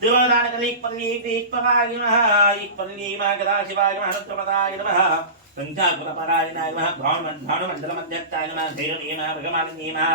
देवदानकलीक्पल्लीक्परागिनः ईक्पल्लीमा गदाशिवागमा हनुत्रपदाय नमः पंचाकुलपरायणाय नमः भानुमण्डलमध्यक्षाय नमः धैर्येमा भगमालिनीमा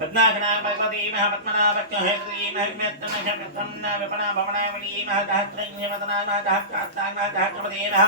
पद्माघनाभगवतीमा पद्मनाभक्षहेत्रीमा विमेत्तमशक्रतम्ना विपणा भवनावलीमा सहस्रैन्यवदनामा सहस्रात्तामा सहस्रपदेमा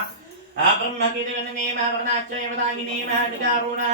ब्रह्मकीर्तिगणनेमा भगनाश्रयवदागिनेमा निजारूणा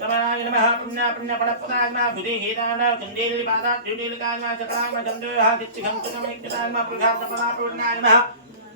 समाय नमः पुण्यपणपदागमा भुदेहेदाना कुन्देलिपादा द्युलीलकागमा सकलागमा चन्द्रोहा चित्तिघंसुकमैक्यतागमा प्रघातपदापूर्णाय नमः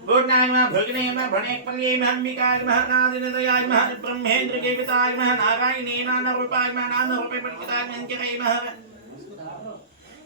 पूर्णागमा भोगिनेमा भणेक्पल्येमा अंबिकागमा नादिनदयागमा ब्रह्मेन्द्रकेवितागमा नारायणेमा नारूपागमा नानरूपेपटितागमा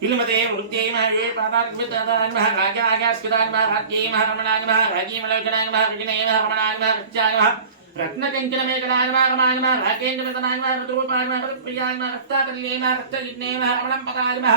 इलमते वृत्तेमा ये पादाग्मितागमा राजागास्पितागमा राज्येमा रमणागमा राजीमलोचनागमा रजनेमा रमणागमा रत्यागमा रत्नकङ्कणमेकलागमा रमागमा राकेन्द्रमतनागमा रतरूपागमा प्रियागमा रक्ताकल्येमा रक्तयज्ञेमा रमणं पदागमा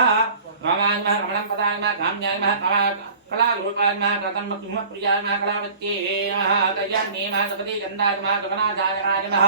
रामागमा रमणं पदागमा काम्यागमा कलारूपागमा कथं प्रियागमा कलावत्ये गजान्येमा सपति गन्धागमा गगनाचार्यागमा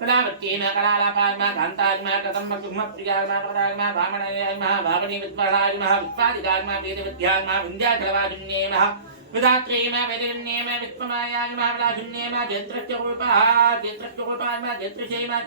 कलावत्येन कलालापात्मा कान्तात्मा कथम प्रियात्मा परात्मा भामणात्मा भावनी विद्वारात्मा विद्वादिकात्मा वेदविद्यात्मा विद्याचलवाजुन्येमः विधात्रेयमा वेदविन्येम वित्पमायात्मा विलाशुन्येम क्षेत्रस्योपात्मा क्षेत्रशेमा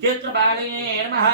क्षेत्रपालये नमः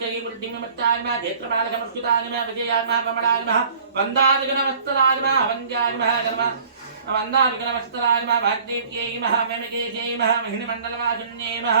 चैवृद्धिमत्तात्मा क्षेत्रपालकमस्कृतात्मा विजयात्मा कमलात्मा वन्दादिगणमस्तरात्मा वन्द्यात्मा कर्म वन्दादिगणमस्तरात्मा भाग्येत्यै मः मेमकेशै मः महिनिमण्डलवासुन्ये मः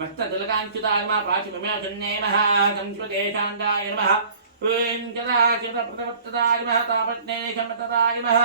मस्तदलकाञ्चितात्मा पाशिममेशुन्ये मः संस्कृतेशान्ताय नमः कदाचितप्रतवत्तदाय मः तापज्ञेशमतदाय मः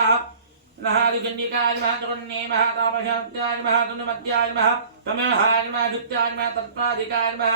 नहादिगण्डिकाय मः तरुण्ये मः तापशान्त्याय मः तनुमत्याय मः तमहाय मः धुत्याय मः तत्त्वाधिकाय मः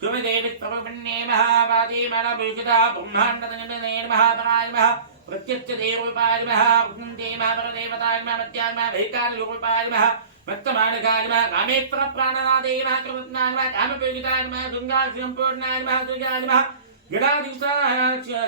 सुमदेवित्वपुण्ये मः वादीमलभूषितः ब्रह्माण्डतनिधने नमः पराय मः प्रत्यक्षदेवोपाय मः पुण्ये मः परदेवताय मः मत्याय मः भैकार्योपाय मः मत्तमानकाय मः कामेश्वरप्राणनादे मः कृतज्ञाय मः कामपूजिताय मः गङ्गासम्पूर्णाय मः सुजाय मः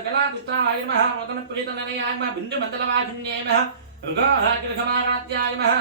गलादिष्टाय नमः मोदनप्रीतनरयाय मः बिन्दुमण्डलवासिन्ये मः ऋगोहाग्रहमाराध्याय मः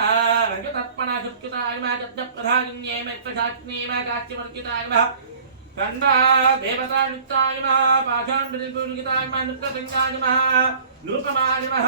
रङ्गतत्पणासुत्कृताय मः गद्यप्रधागिन्ये मेत्तशास्त्रे मः काश्यवर्जिताय मः कण्डा देवतायुक्ताय मः पाषाण्डरिपूजिताय मः नृत्यसंज्ञाय मः नृपमाय मः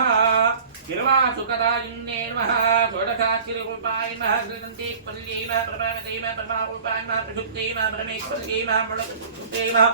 गिर्वासुकदायिन्ये नमः षोडशाक्षरिरूपाय नमः गृगन्तेक्पर्ये नमः प्रभावते नमः प्रभारूपाय नमः प्रशुक्ते नमः परमेश्वर्ये नमः मुळकृते नमः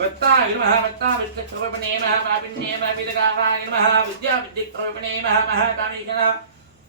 वत्ताय नमः वत्ताविद्यप्ररूपिणे नमः पापिन्ये नमः विदगाराय नमः विद्याविद्यप्ररूपिणे नमः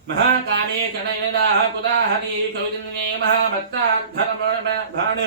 महाकामेशनयनदाः कुदाहरि कौदिन्ये नमः भक्तार्थरमभाण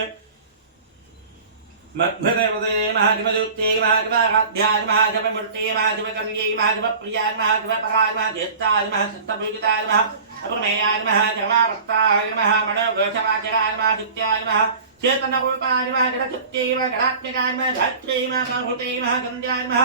मद्भृतवदे महाधिपजुक्ते महाधिपाराध्याय महाधिपमूर्ते महाधिपकर्ये महाधिपप्रियाय महाधिपपराय महाध्येष्टाय महासत्तभूजिताय महा अप्रमेयाय महाधर्मावर्ताय नमः मनोघोषवाचराय महासुत्याय नमः चेतनरूपाय नमः जडचित्ते जडात्मिकाय नमः धात्रे महाभूते महागन्ध्याय नमः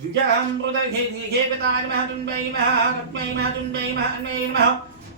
द्विजामृतघेपिताय नमः तुण्डै महातस्मै महातुण्डै महान्वै नमः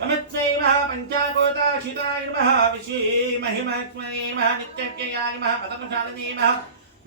अमित्रै मः पञ्चाकोटाशिताय नमः विश्वे महिमस्मये नमः नित्यव्ययाय नमः पतनशालिने नमः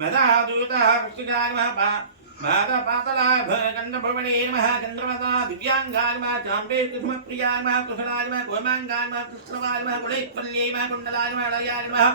मदादूतः वृष्टिकाय नमः मादपातलाभगन्धभुवने नमः चन्द्रमदा दिव्याङ्गाय नमः चाम्बे कुसुमप्रियाय नमः कुशलाय नमः कोमाङ्गाय नमः कृष्णवाय नमः कुलैत्पल्ये नमः कुण्डलाय नमः अडयाय नमः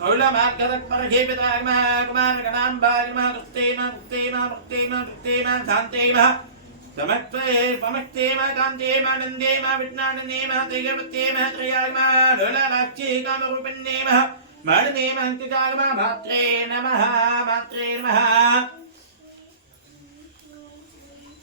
कौलमार्गदत्परघेपिताय नमः कुमारगणाम्बाय नमः कृष्टे नमः कृष्टे नमः भक्ते नमः कृष्टे नमः शान्ते नमः समत्वे पमस्ते मा कान्ते मा नन्दे मा विज्ञानने मा तेजवत्ते मा त्रयाय मा लोलाक्षी कामरूपिण्ये मा माणने मा अंतिकाय मा मात्रे नमः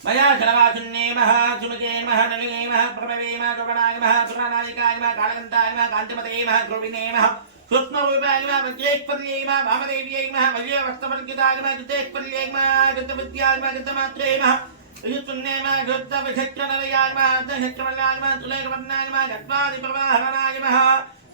मया खलवासुन्ये नमः सुमके नमः नलिने नमः प्रभवे नमः गगनाय नमः सुरानायिकाय नमः कालकन्ताय नमः कान्तिमते नमः गुरुविने नमः सूक्ष्मरूपाय नमः वज्रेश्वर्ये नमः वामदेव्यै नमः वज्रवस्त्रवर्जिताय नमः कृतेश्वर्ये नमः कृतविद्याय नमः कृतमात्रे नमः युत्तुन्ये नमः कृतविचक्रनरयाय नमः दशक्रमल्याय नमः तुलेकवर्णाय नमः गत्वादिप्रवाहनाय नमः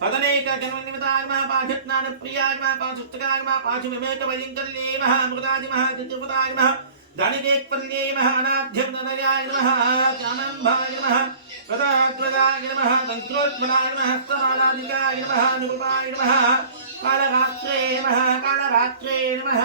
पदनेकजन्मनिमिताय नमः पाठज्ञानप्रियाय नमः पाशुस्तकाय नमः पाशुविवेकवैङ्कल्ये नमः अमृताय नमः कृतिपदाय नमः दानिकेत्पल्ये नमः अनाध्यनरयाय नमः कामम्भाय नमः प्रदात्वदाय नमः तन्त्रोत्मनाय नमः हस्तमालादिकाय नमः निरूपाय नमः कालरात्रे नमः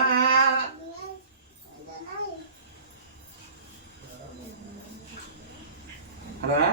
हरा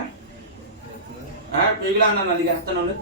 पिघला ना नदी का तनोले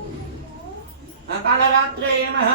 कालरात्रे नमः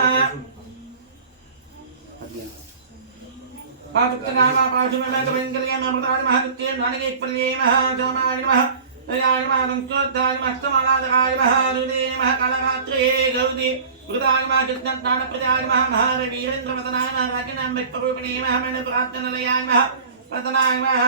पापुत्तनाम पाशुमेन कवेंकल्ये नमताय नमः कृत्ये नानिकेत्पल्ये नमः जामाय नमः तयाय नमः संस्कृताय नमः हस्तमालादकाय नमः दुदे नमः कालरात्रे गौदी कृताय नमः कृष्णज्ञानप्रदाय नमः महारवीरेन्द्रवदनाय नमः राजनाम्बेक्परूपिणे नमः मेनप्रार्थनलयाय नमः प्रतनाय नमः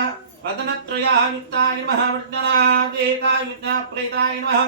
पदनत्रयायुक्ताय नमः वर्धनादेकायुक्तप्रेताय नमः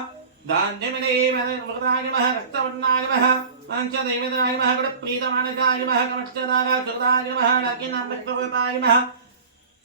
दान्यमिनेवृताय नमः रक्तवर्णाय नमः पंचदैवताय नमः गुणप्रीतमानकाय नमः कमष्टदागाय नमः लकिनाम्बेक्परूपाय नमः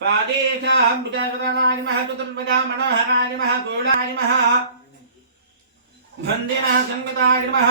पादेशाम्बुजगदाय नमः चतुर्भुजा मनोहराय नमः गौडाय नमः धन्दिनः संगताय नमः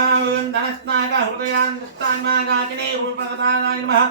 धनस्नाग हृदयान्तस्ताय नमः गाकिने रूपगताय नमः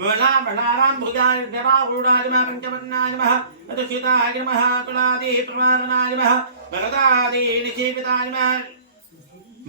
मूलाभणारां भुजाय जरारूढाय नमः पञ्चवर्णाय नमः अदुषिताय नमः तुलादि प्रमादनाय नमः वरदादि निषेविताय नमः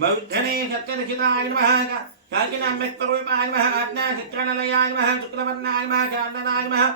बौद्धने सत्यनिषिताय नमः काकिनाम्बेक्परूपाय नमः आज्ञाचित्रणलयाय नमः शुक्लवर्णाय नमः चान्दनाय नमः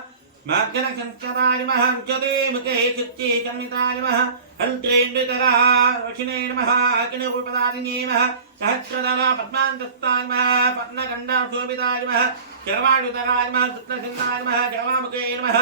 मार्जनसंस्कृताय नमः उच्यते मुखे चित्ते चन्मिताय नमः हल्त्रेन्द्रकरः दक्षिणे नमः अग्निरूपदारिणे नमः सहस्रदला पद्मान्तस्ताय नमः पद्मगण्डाशोभिताय नमः शर्वाणुतराय नमः शुक्लसिंहाय नमः शर्वामुखे नमः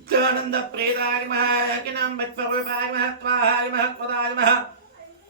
सत्यानन्दप्रेदाय नमः अग्निनाम्बस्वरूपाय नमः स्वाहाय नमः त्वदाय नमः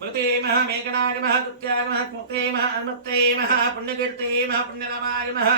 मृते नमः मेघनाय नमः तुत्याय नमः स्मृते नमः अनुमृते नमः पुण्यकीर्ते नमः पुण्यलवाय नमः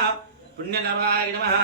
पुण्यलवाय नमः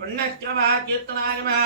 पुण्यश्रवः कीर्तनाय नमः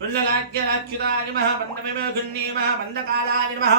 पुण्यलाज्यराच्युताय नमः बन्धविमोहिन्ये नमः बन्धकालाय नमः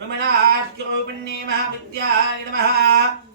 विमलाश्चरूपिण्ये नमः विद्याय नमः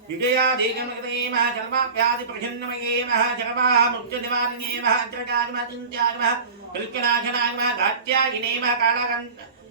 विजयादिगमगते नमः सर्वाभ्यादिप्रसन्नमये नमः सर्वामुक्तिनिवारिणे नमः अन्तर्गाय नमः चिन्त्याय नमः कल्पनाशनाय नमः गात्यायिने नमः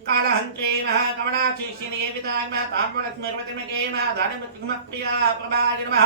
कालहन्त्रे नमः कमलाशिशिने विताय नमः ताम्बूलस्मृतिमगे नमः दानमप्रिया प्रभाय नमः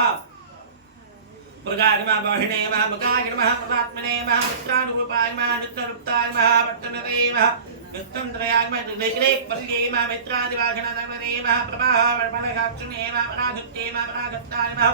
मृगाय नमः बहिणे नमः मुखाय नमः प्रदात्मने नमः मित्रानुरूपाय नमः नित्यरूप्ताय नमः वर्तनते नमः नित्यन्द्रयाय नमः दिग्रेक्पर्ये नमः मित्रादिवासनधर्मने नमः प्रभावर्पणसाक्षिणे नमः पराधत्ते नमः पराधत्ताय नमः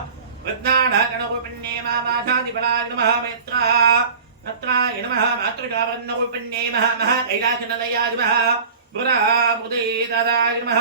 विज्ञानगणरूपिण्ये नमः मासादिबलाय नमः मित्राय नमः मातृकावर्णरूपिण्ये नमः महाकैलासनिलयाय नमः बुराबुदेदाय नमः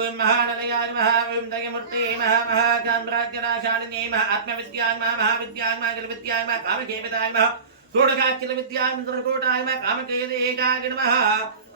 ओम महानलयाय नमः ओम दयमूर्ते नमः महाकामराज्यनाशालिने नमः आत्मविद्याय नमः महाविद्याय नमः जलविद्याय नमः कामकेविताय नमः षोडशाक्षरविद्याय मंत्रकोटाय नमः कामकेयदेकाय नमः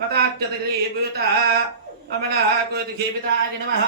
कथाक्षतलेभूता कमलाकोटिकेविताय नमः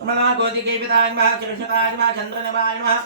कमलाकोटिकेविताय नमः कृष्णताय नमः चन्द्रनमाय नमः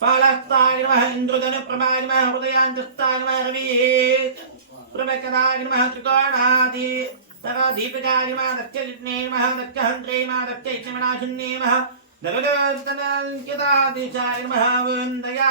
फालस्ताय नमः इन्द्रधनुप्रभाय नमः हृदयान्तस्ताय नमः रवि प्रभकराय नमः त्रिकोणादि दीपिकाय नमः दक्षयज्ञे नमः दक्षहन्त्रे नमः दक्षयज्ञमनाशुन्ये नमः दगदस्तनाङ्कितादिशाय नमः वन्दया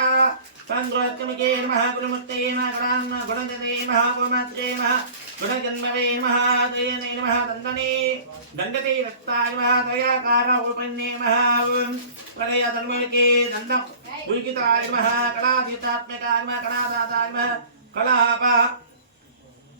चन्द्रोत्तमके नमः गुरुमूर्ते नमः गुणजने नमः गोमात्रे नमः गुणजन्मवे नमः दयने नमः दन्दने दण्डते रक्ताय नमः दयाकारोपन्ये नमः प्रलयधन्मुखे दण्ड उल्किताय नमः कलातीतात्मकाय नमः कलादाताय नमः कलाप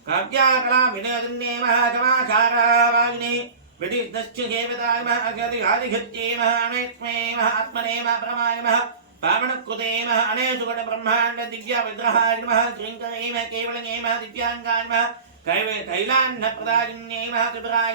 काव्याकला विनोदन्ये नमः कलाचारवागिने विधिदश्चेवताय नमः अगदिघादिघत्ये नमः अनेत्मे नमः आत्मने नमः परमाय नमः पावनकृते नमः अनेसुगण ब्रह्माण्ड दिव्य विग्रहाय नमः श्रीङ्करे नमः केवलये नमः दिव्याङ्गाय नमः कैलान्नप्रदायिन्ये नमः त्रिपुराय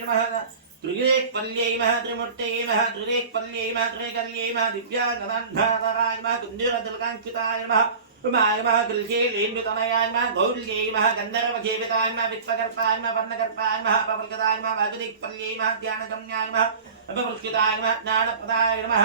नमः त्रिरेक्पल्ये नमः त्रिमूर्ते नमः त्रिरेक्पल्ये नमः त्रिकल्ये नमः दिव्याङ्गनान्धाराय नमः कुन्दुरतिलकाङ्किताय नमः उमाय नमः गृहेलेन्द्रतनयाय नमः गौर्ये नमः गन्धर्वखेविताय नमः विश्वकर्पाय नमः वर्णकर्पाय नमः अपवर्गदाय नमः भगदिक्पल्ये नमः ध्यानगम्याय नमः अपवृक्षिताय नमः ज्ञानप्रदाय नमः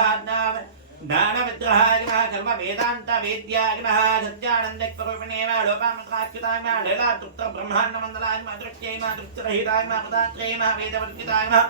ज्ञानविग्रहाय नमः सर्ववेदान्तवेद्याय नमः सत्यानन्दस्वरूपिणे नमः लोपामत्राच्युताय नमः लीलातृप्तब्रह्माण्डमण्डलाय नमः दृष्ट्यै नमः दृष्टिरहिताय नमः पदात्रे नमः वेदवर्जिताय नमः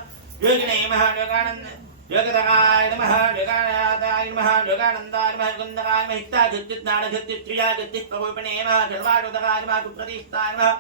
योगिने नमः योगानन्द योगधराय नमः योगानादाय नमः योगानन्दाय नमः गुन्दराय नमः हितागत्तिज्ञानगत्तित्रियागत्तिस्वरूपिणे नमः सर्वाणुधराय नमः कुप्रतिष्ठाय नमः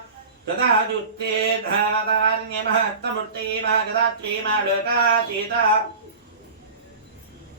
तदाजुत्ते धारान्ये नमः हस्तमूर्ते नमः गदात्रे नमः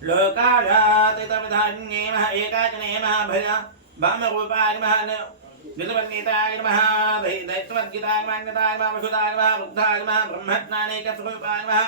लोकाजातीतविधान्ये नमः एकाचने नमः भय भामरूपाय नमः निलवन्निताय नमः दैत्यवर्जिताय नमः अन्यताय नमः वसुदाय नमः बुद्धाय नमः ब्रह्मज्ञानैकस्वरूपाय नमः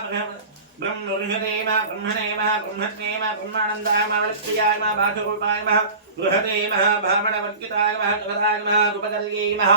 ब्रह्मऋषते नमः ब्रह्मणे नमः ब्रह्मज्ञे नमः ब्रह्मानन्दाय नमः वलक्ष्याय नमः भाषरूपाय नमः बृहते नमः भामणवर्जिताय नमः सुभदाय नमः गुपकल्ये नमः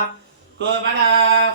कोमला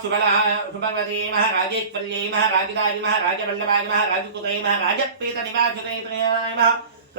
सुभगवते नमः राजेश्वर्ये नमः राजिदाय नमः राजवल्लभाय नमः राजकुते नमः राजप्रीतनिवासिते नमः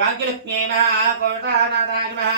राज्यलक्ष्म्ये नमः कोटानाथाय नमः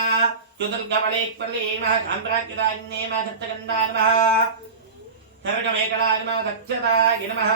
चतुर्गबलेश्वर्ये नमः साम्राज्यदायिन्ये नमः सत्यगन्धाय नमः सर्वमेकलाय नमः दक्षताय नमः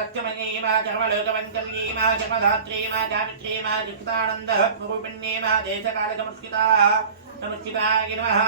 दक्षमये नमः चर्मलोकवङ्कल्ये नमः चर्मधात्रे नमः चारित्रे नमः चित्तानन्दरूपिण्ये नमः देशकालसंस्कृताय नमः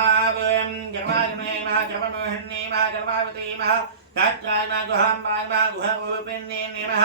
गर्वाजने नमः गर्वमोहन्ये नमः गर्वावते नमः दात्राय नमः गुहाम्बाय नमः गुहरूपिण्ये नमः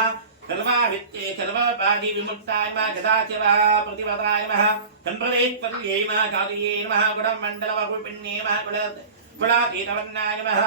सर्वावित्ते सर्वोपाधि विमुक्ताय नमः गदाशिवः प्रतिपदाय नमः सम्प्रदेशपर्ये नमः कालिये नमः गुणमण्डलवरूपिण्ये नमः गुणातीतवर्णाय नमः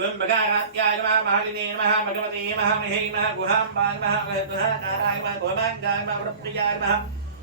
ओम भगारात्याय नमः मालिने नमः भगवते नमः महे नमः गुहाम्बाय नमः गुहाकाराय नमः गोमाङ्गाय नमः गुणप्रियाय नमः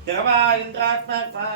सर्वा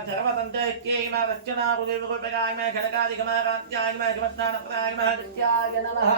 सर्वतन्त्रैक्ये नमः रचनापुदेवरूपकाय नमः खड्गादिगमारात्याय नमः गमस्नानप्रदाय नमः नित्याय नमः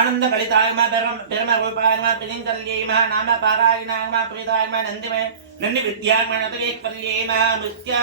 आनन्दकलिताय नमः परमरूपाय नमः प्रियङ्कल्ये नमः नामपारायणाय नमः प्रीताय नमः नन्दिविद्याय नमः नतकेश्वर्ये नमः नृत्या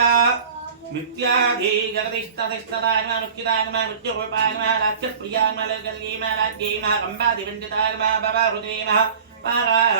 मिथ्याधि जगदिष्टदिष्टदाय नमः मुक्तिदाय नमः मृत्युरूपाय नमः राक्षसप्रियाय नमः ललिताय नमः राज्ञे नमः रम्भादिवन्दिताय नमः भवाहुते नमः पाराः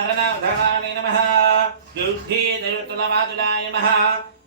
अरणाधराय नमः युद्धे दयुतलवादुलाय नमः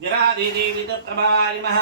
जराधिदेवितप्रभाय नमः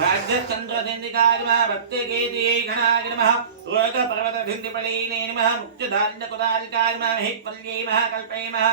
भाग्यचन्द्रदिन्दिकाय नमः भक्तिगीते गणाय नमः रोगपर्वतधिन्दिपलीने नमः मुक्तिदान्यकुदारिकाय नमः महेत्पल्ये नमः कल्पये नमः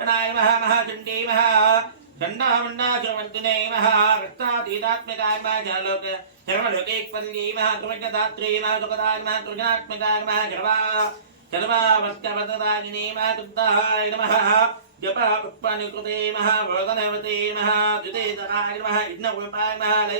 गणाय नमः महाचण्डे नमः चण्डामण्डाचवर्तिने नमः रक्तातीतात्मकाय नमः जलोक सर्वलोकेक्पल्ये नमः कृमज्ञदात्रे नमः दुःखदाय नमः कृजनात्मकाय नमः सर्वावर्त्यवददायिने नमः कृद्धाय नमः जपा पुष्पानुकृते नमः वोदनवते नमः द्वितेतराय नमः यज्ञरूपाय नमः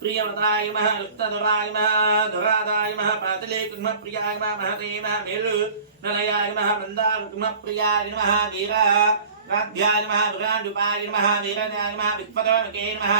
प्रियव्रताय नमः लुप्तधराय नमः धरादाय नमः पातले कुङ्मप्रियाय नमः महते नमः मेलु नलयाय नमः मन्दार कुङ्मप्रियाय नमः वीराध्याय नमः विराण्डुपाय नमः वीरनाय नमः विस्फटके नमः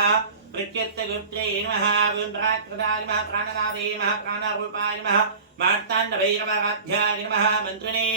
प्रत्यत्तगुप्त्रे नमः विम्राकृताय नमः प्राणनादे नमः प्राणरूपाय नमः मार्ताण्डभैरवाध्याय नमः मन्त्रिणे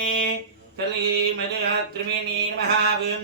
कली मधुरात्रिमेणे नमः विं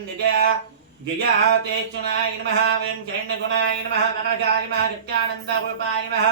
जयातेश्वनाय नमः विं चैण्यगुणाय नमः नरजाय नमः नित्यानन्दरूपाय नमः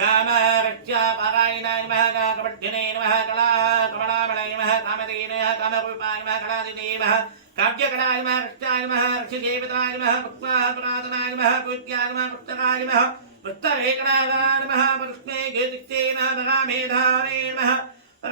कामरक्षापरायणाय नमः काकपट्टिने नमः कलाकमलामणय नमः कामदेने कामरूपाय नमः कलादिने नमः काव्यकलाय नमः रक्षाय नमः रक्षदेवताय नमः भक्त्वापराधनाय नमः पूज्याय नमः पुस्तकाय नमः पुस्तरेकणाय नमः पुष्पे गीतिक्ते नमः परामेधावे नमः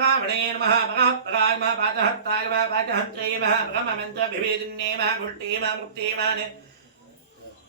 रावणे नमः परात्पराय नमः पादहस्ताय नमः पादहन्त्रे नमः ब्रह्ममन्त्रविभेदिन्ये नमः गुल्टे नमः मुक्ते नमः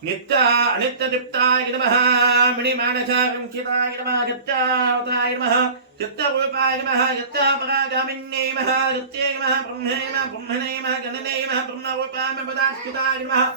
अनित्यदीप्ताय नमः मणिमानसाकंसिताय नमः चित्तावताय नमः चित्तरूपाय नमः चित्तापरागामिन्ये नमः चित्ते नमः ब्रह्मणे नमः ब्रह्मणे नमः गणने नमः ब्रह्मरूपाय पदास्थिताय नमः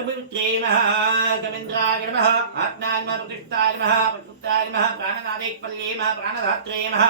कवित्रे नमः कवीन्द्राय नमः आत्माय नमः प्रतिष्ठाय नमः प्रसुप्ताय नमः प्राणनादेक्पल्ये नमः प्राणधात्रे नमः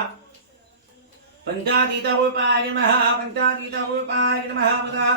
पंचातीतरूपाय नमः पंचातीतरूपाय नमः पदा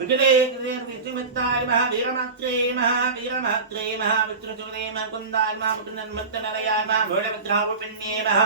विजयेन्द्रविष्णुमित्ताय नमः वीरमात्रे नमः वीरमात्रे नमः विष्णुचूरे नमः कुन्दाय नमः पुत्रनन्मत्तनरयाय नमः भोळभद्रावपिन्ये नमः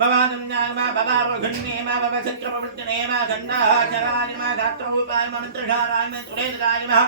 भवागम्याय नमः भवावघन्ये नमः भवचक्रप्रवृत्तने नमः खण्डाचराय नमः धात्ररूपाय नमः मन्त्रधाराय नमः तुलेन्द्राय नमः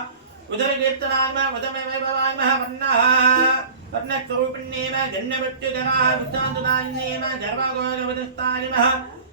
उदरकीर्तनाय नमः उदमवैभवाय नमः वर्णस्वरूपिण्ये नमः जन्ममृत्युजराः विष्णान्तदायिन्ये नमः गर्भगोगवदस्ताय नमः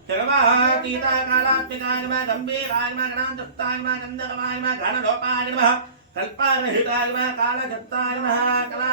सर्वातीताकालात्मिकाय नमः गम्भीराय नमः गणान्तस्ताय नमः गन्धर्वाय नमः गानलोपाय नमः कल्पारहिताय नमः कालगत्ताय नमः कला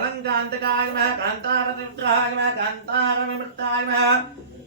अलङ्कान्तकाय नमः कान्तारतित्राय नमः कान्तारविमृताय नमः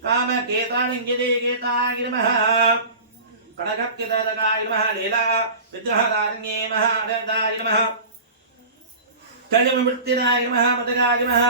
कामकेतालिङ्गिदेकेताय नमः कनककितदकाय नमः लीला विग्रहकारिण्ये नमः अनदाय नमः कलिविमृत्तिदाय नमः मदगाय नमः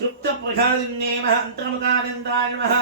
तृप्तप्रसादिन्ये नमः अन्तर्मुखानन्दाय नमः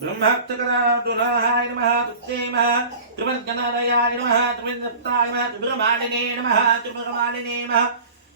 ब्रह्मक्तकरातुलाय नमः तृप्ते नमः त्रिवर्गनरयाय नमः त्रिविन्दप्ताय नमः त्रिपुरमालिने नमः त्रिपुरमालिने नमः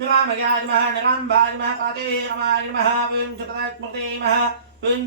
निरामयाय नमः निराम्बाय नमः पादेरमाय नमः विं चतुरात्मते नमः विं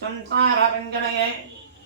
संसारपञ्जनये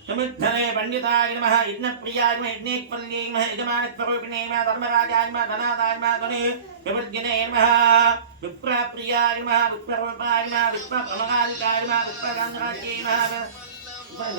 समुद्धरे पंडिताय नमः यज्ञप्रियाय नमः यज्ञेक्पल्ये नमः यजमानस्वरूपिणे नमः धर्मराजाय नमः धनादाय नमः धने विवर्जिने नमः विप्रप्रियाय नमः विप्ररूपाय नमः विप्रप्रमकालिकाय नमः विप्रगान्धराज्ये नमः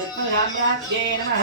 विप्रगान्धराज्ये नमः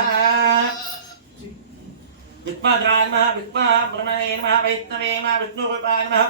विप्राद्राय नमः विप्रब्रह्मणे नमः वैष्णवे नमः विष्णुरूपाय नमः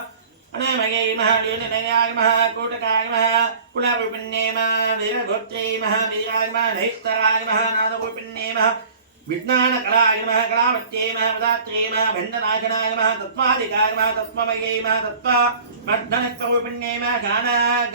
अनमये नमः लीलनयाय नमः कोटकाय नमः कुलरूपिण्ये नमः वीरगोत्रे नमः वीराय नमः नैस्तराय नमः नादरूपिण्ये नमः विज्ञानकलाय नमः कलावत्ये नमः पदात्रे नमः भण्डनाशनाय नमः तत्त्वाधिकाय नमः तत्त्वमये नमः तत्त्वमर्धनस्वरूपिण्ये नमः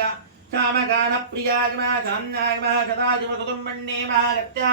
कामगानप्रियाय नमः काम्याय नमः सदाशिवकुटुम्बण्ये नमः गत्या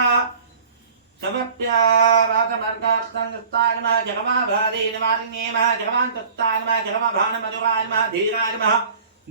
समप्यावातमार्गार्थंस्ताय नमः जगमाभादे निवारिण्ये नमः जगमान्तस्ताय नमः जगमभानमधुराय नमः धीराय नमः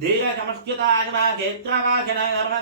धीरसमस्कृताय नमः क्षेत्रवाचनाय नमः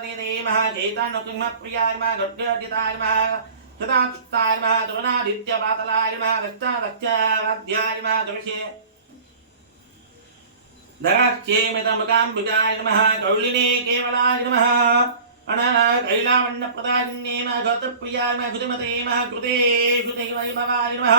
चैतन्यकुङ्मप्रियाय नमः गड्डजिताय नमः सदास्ताय नमः दुर्नादित्यपातलाय नमः दत्तादत्याध्याय नमः दुर्षे धराक्षेमितमुकाम्बुजाय नमः कौलिने केवलाय नमः कैलावण्णप्रदायिन्ये नमः गौतप्रियाय नमः गुरुमते नमः कृते वैभवाय नमः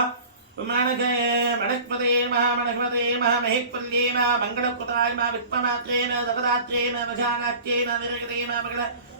मणस्पते नमः महेक्पल्ये नमः मङ्गलकृताय नमः विश्वमात्रे नमः जगदात्रे नमः वशानाख्ये नमः विरगते नमः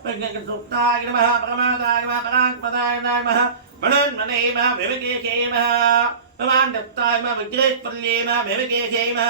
मङ्गलसुप्ताय नमः परमादाय नमः पराङ्पदाय नमः मनोन्मने नमः विवेकेशे नमः भवान् दत्ताय मा विग्रहेश्वर्ये मा मेवकेशे मा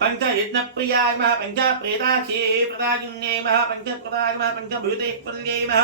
पंचयज्ञप्रियाय मा पंचप्रेदाक्षे प्रदायिन्ये मा पंचप्रदाय मा पंचभूतेश्वर्ये मा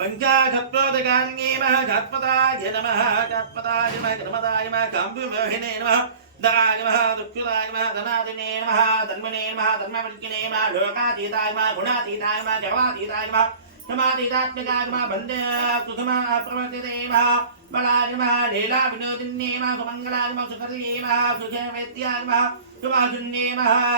पंचाघत्प्रोदकान्ये मा घत्पदाय नमः घत्पदाय नमः धर्मदाय नमः काम्बुविहिने नमः दराय नमः दुःखुदाय नमः धनादिने नमः धन्मने नमः धर्मवल्किने नमः लोकातीताय नमः गुणातीताय नमः जवातीताय नमः समातीतात्मकाय नमः वन्दे सुखमा प्रवर्तिते नमः बलाय नमः लीला विनोदिन्ये नमः सुमङ्गलाय नमः सुकर्ये नमः सुखवेद्याय नमः सुभाषुन्ये नमः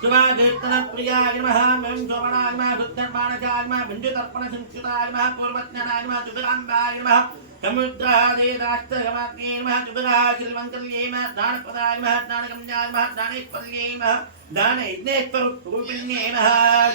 शुभाकीर्तनप्रियाय नमः मं शोभनाय नमः शुद्धर्माणकाय नमः बिन्दुतर्पणसंस्कृताय नमः पूर्वज्ञानाय नमः चतुराम्बाय नमः समुद्रादेदाष्टगमात्मे नमः चतुराशिल्वङ्कल्ये नमः दानप्रदाय नमः दानगम्याय नमः दानेश्वर्ये नमः दानयज्ञेश्वरूपिण्ये नमः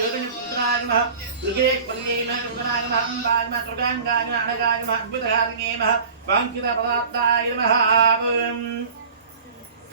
योगिनिपुत्राय नमः दुर्गेश्वर्ये नमः दुर्गणाय नमः अम्बाय नमः दुर्गाङ्गाय नमः अनगाय नमः अद्भुतकारिण्ये नमः वाञ्छितपदार्थाय नमः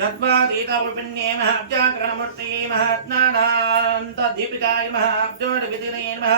तत्त्वातीतरूपिण्ये नमः अब्जाकरणमूर्तये नमः ज्ञानान्तदीपिकाय नमः अब्जोडविदिने नमः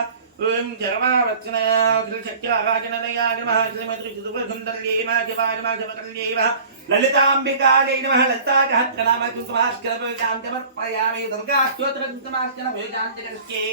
ओं जगवावत्सनाय श्रीशक्तिरागाजनदयाय नमः श्रीमद्रिसुभसुन्दर्यै नमः शिवाय नमः शिवकल्यै नमः ललिताम्बिकायै नमः ललिताकहस्रनामकुङ्कुमार्चनपूजां समर्पयामि दुर्गास्तोत्रकुङ्कुमार्चनपूजां जगत्ये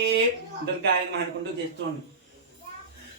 दुर्गाय नमः अनुకుంటూ చేస్తోంది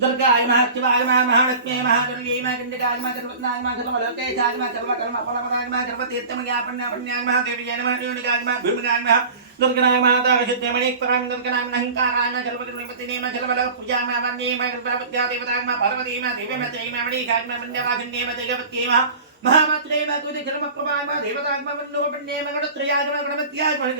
दुर्गाय नमः शिवाय नमः महालक्ष्मी महागौरी नमः गण्डकाय नमः सर्वज्ञाय नमः सर्वलोकेशाय नमः सर्वकर्म फलप्रदाय नमः सर्वतीर्थमयापन्यापन्याय नमः देव्याय नमः देवनिकाय नमः भूमिकाय नमः दुर्गणाय माता शुद्धमणिक्परां दुर्गणाय नहंकाराय नमः सर्वकर्मपतिने नमः सर्वलोकपूजाय नमः वन्दे नमः सर्वविद्या देवताय नमः पार्वती नमः दिव्यमत्यै नमः मणिकाय नमः वन्द्यवाहिन्ये नमः देवपत्यै नमः महामात्रे नमः कुलधर्मप्रभाय नमः देवताय नमः वन्दोपन्ये नमः गणत्रयाय नमः गणपत्याय नमः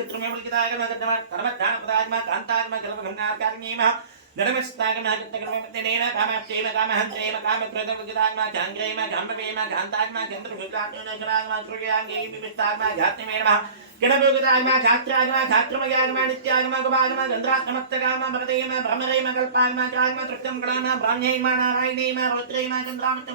गत्रमेवलिकिताय नमः कर्मध्यानप्रदाय नमः कान्ताय नमः सर्वगमनाकारिण्ये नमः धर्मस्तागम हजतकर्मपतिनेन कामक्षेम कामहन्त्रेम कामक्रोधवजिताग्म चाङ्ग्रेम जाम्बवेम कान्ताग्म चन्द्रभूताग्म सूर्याङ्गे विविष्टाग्म जातिमे नमः गणभोगिताग्म छात्राग्म छात्रमयाग्म नित्याग्म गुभाग्म गन्ध्रात्मक्तगाम भरतेम भ्रमरेम कल्पाग्म चाग्म तृप्तं गणाम ब्राह्मणेम नारायणेम रुद्रेम चन्द्रामत्य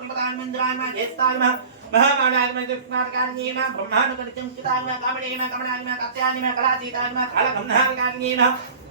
प्रपदाग्मेन्द्राग्म ज्येष्ठाग्म महामानाग्म कृष्णार्कार्येम ब्रह्मानुकनित्यं चिताग्म कामणेम कमणाग्म कत्याग्म कलातीताग्म कालगम्नार्कार्येम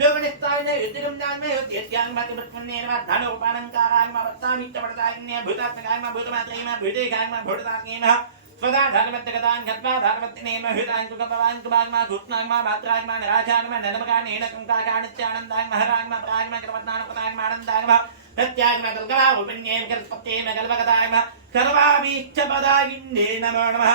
लोकनिष्ठायने युद्धगम्याग्म युद्धयत्याग्म तिब्रत्मन्येन धनोपालङ्काराग्म वत्तामित्यपडताग्म भूतात्मकाग्म भूतमात्रैम भूतेकाग्म भूतताग्म स्वदा धर्मत्यगतान् गत्वा धर्मत्तिनेम हृदान् कुकपवान् कुभाग्म घुष्णाग्म मात्राग्म निराचाग्म ननमकानेन कंकाकानित्यानन्दाग्म हराग्म पराग्म कर्मत्नानपताग्म आनन्दाग्म प्रत्याग्म कल्कलावुपन्येन कल्पत्तेन कल्पगताग्म सर्वाभीष्टपदागिन्ये नमो नमः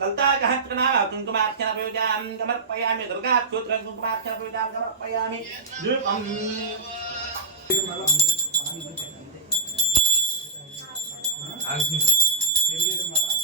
दल्ताकहस्रना कुङ्कुमार्चनपूजां समर्पयामि दुर्गास्तोत्रं कुङ्कुमार्चनपूजां समर्पयामि धूपम्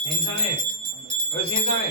Sinsone. Oi, Sinsone.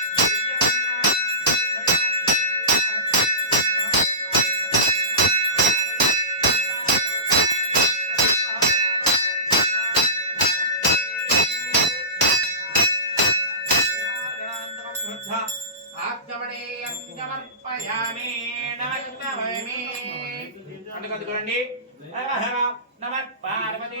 हर हर नमः पार्वती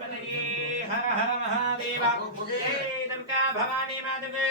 पतये हर हर महादेव जय दुर्गा भवानी माता की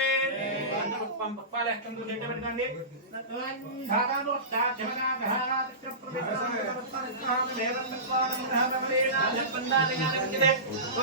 अंतरुपम पप्पालक्ष्म गुजेट పెట్టుకోండి సాధారణ సాధ్యమగా గహనా త్రిప్రవిష్టాం వేదం విద్వానం గ్రహవేనా జపందాదిగానిదే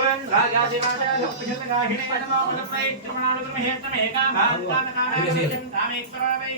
ఓం రాజాదివాద లక్ష్మీగాహినే నమో నమః త్రిమణాలు మహేతమేకా భాంతానకారం కామేశ్వరావై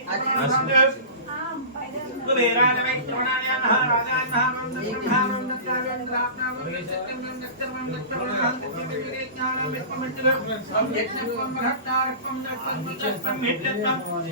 కుబేరాయ త్రిమణాయ మహారాజాయ మహామంత్రమహారం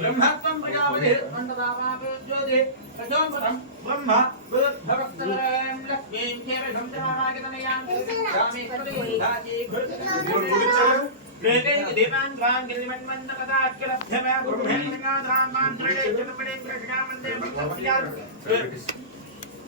ब्रह्मत्वं प्रजापतिः ज्योति प्रचोदनं ब्रह्म भक्तवरं लक्ष्मीं केवलं चमारागतनयां रामेश्वरी धाजी प्रेतेन देवान् ग्राम गिरिमन्मन्दपदाख्यलभ्यमे ब्रह्मेन्द्रनाथां मान्त्रे जपपडे कृष्णामन्दे भक्तप्रियान्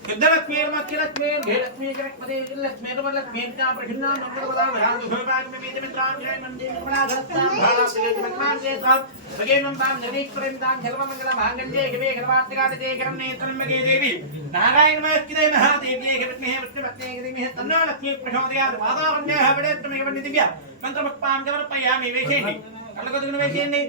सिद्धलक्ष्मी मक्खिलक्ष्मी घेलक्ष्मी जगत्पते लक्ष्मी रुमलक्ष्मी ज्ञा प्रसन्ना मंगलवदा भयादु भोगाग्नि मीतमित्रां जय नंदी निर्मलाधरस्तां भालासुलेत मन्मान् देतां भगेनं तां जगदीश्वरं सर्वमंगल मांगल्ये शिवे सर्वार्थिकादे करणे तन्मगे देवी नारायणमस्तिदे महादेव्ये विद्महे विष्णुपत्ने देवी तन्नो लक्ष्मी प्रचोदयात् मातावन्यः पडेत्तमे वन्दिव्या मंत्रमुक्तां समर्पयामि वेशेहि कल्लकोदुन वेशेन्नि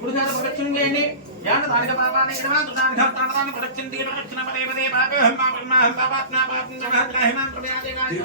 పురుషాల ప్రదక్షిణ చేయండి ధ్యాన దానిక పాపాన్ని క్రమాంతరాన్ని ఘాతాన్ని ప్రదక్షిణ దిగి ప్రదక్షిణ పదే పదే పాపహం పాపహం పాపాత్నా పాపం జనహత్ర హిమాం ప్రయాదేగాని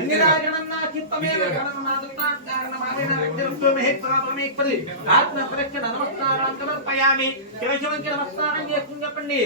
అన్యరాజనన్నా చిత్తమేవ గణనాదుతాకారణమావేన వ్యక్తిరస్తో మహేత్రా పరమేశ్వరి ఆత్మ ప్రదక్షిణ నమస్కారం సమర్పయామి శివశివంకి నమస్కారం చేస్తుంది చెప్పండి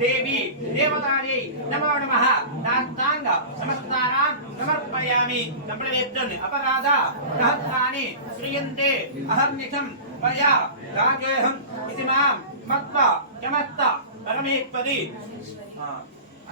देवी देवतायै नमो नमः दास्तांग नमस्कारान् समर्पयामि संप्रवेद्यन् अपराध सहस्राणि श्रियन्ते अहर्निशं वया राजेहं इति मां मत्वा चमत्त परमेश्वरी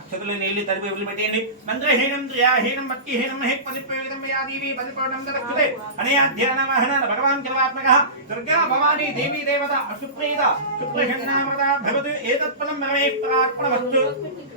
అక్షతులు నీళ్ళు తరిపి వదిలిపెట్టేయండి మంత్రహీనం క్రియాహీనం భక్తిహీనం మహేపదిప్రయోగం యాదీవి పదిపూర్ణం దక్షుతే అనయా ధ్యాన వాహన భగవాన్ జలవాత్మక దుర్గా భవానీ దేవీ దేవత అశుప్రీత శుక్లషన్నామృత భవతు ఏతత్ఫలం పరమేశ్వరార్పణమస్తు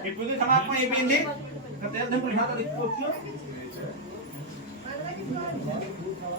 ఈ పూజ సమాపన అయిపోయింది తీర్థం పురుషార్థ తీసుకోవచ్చు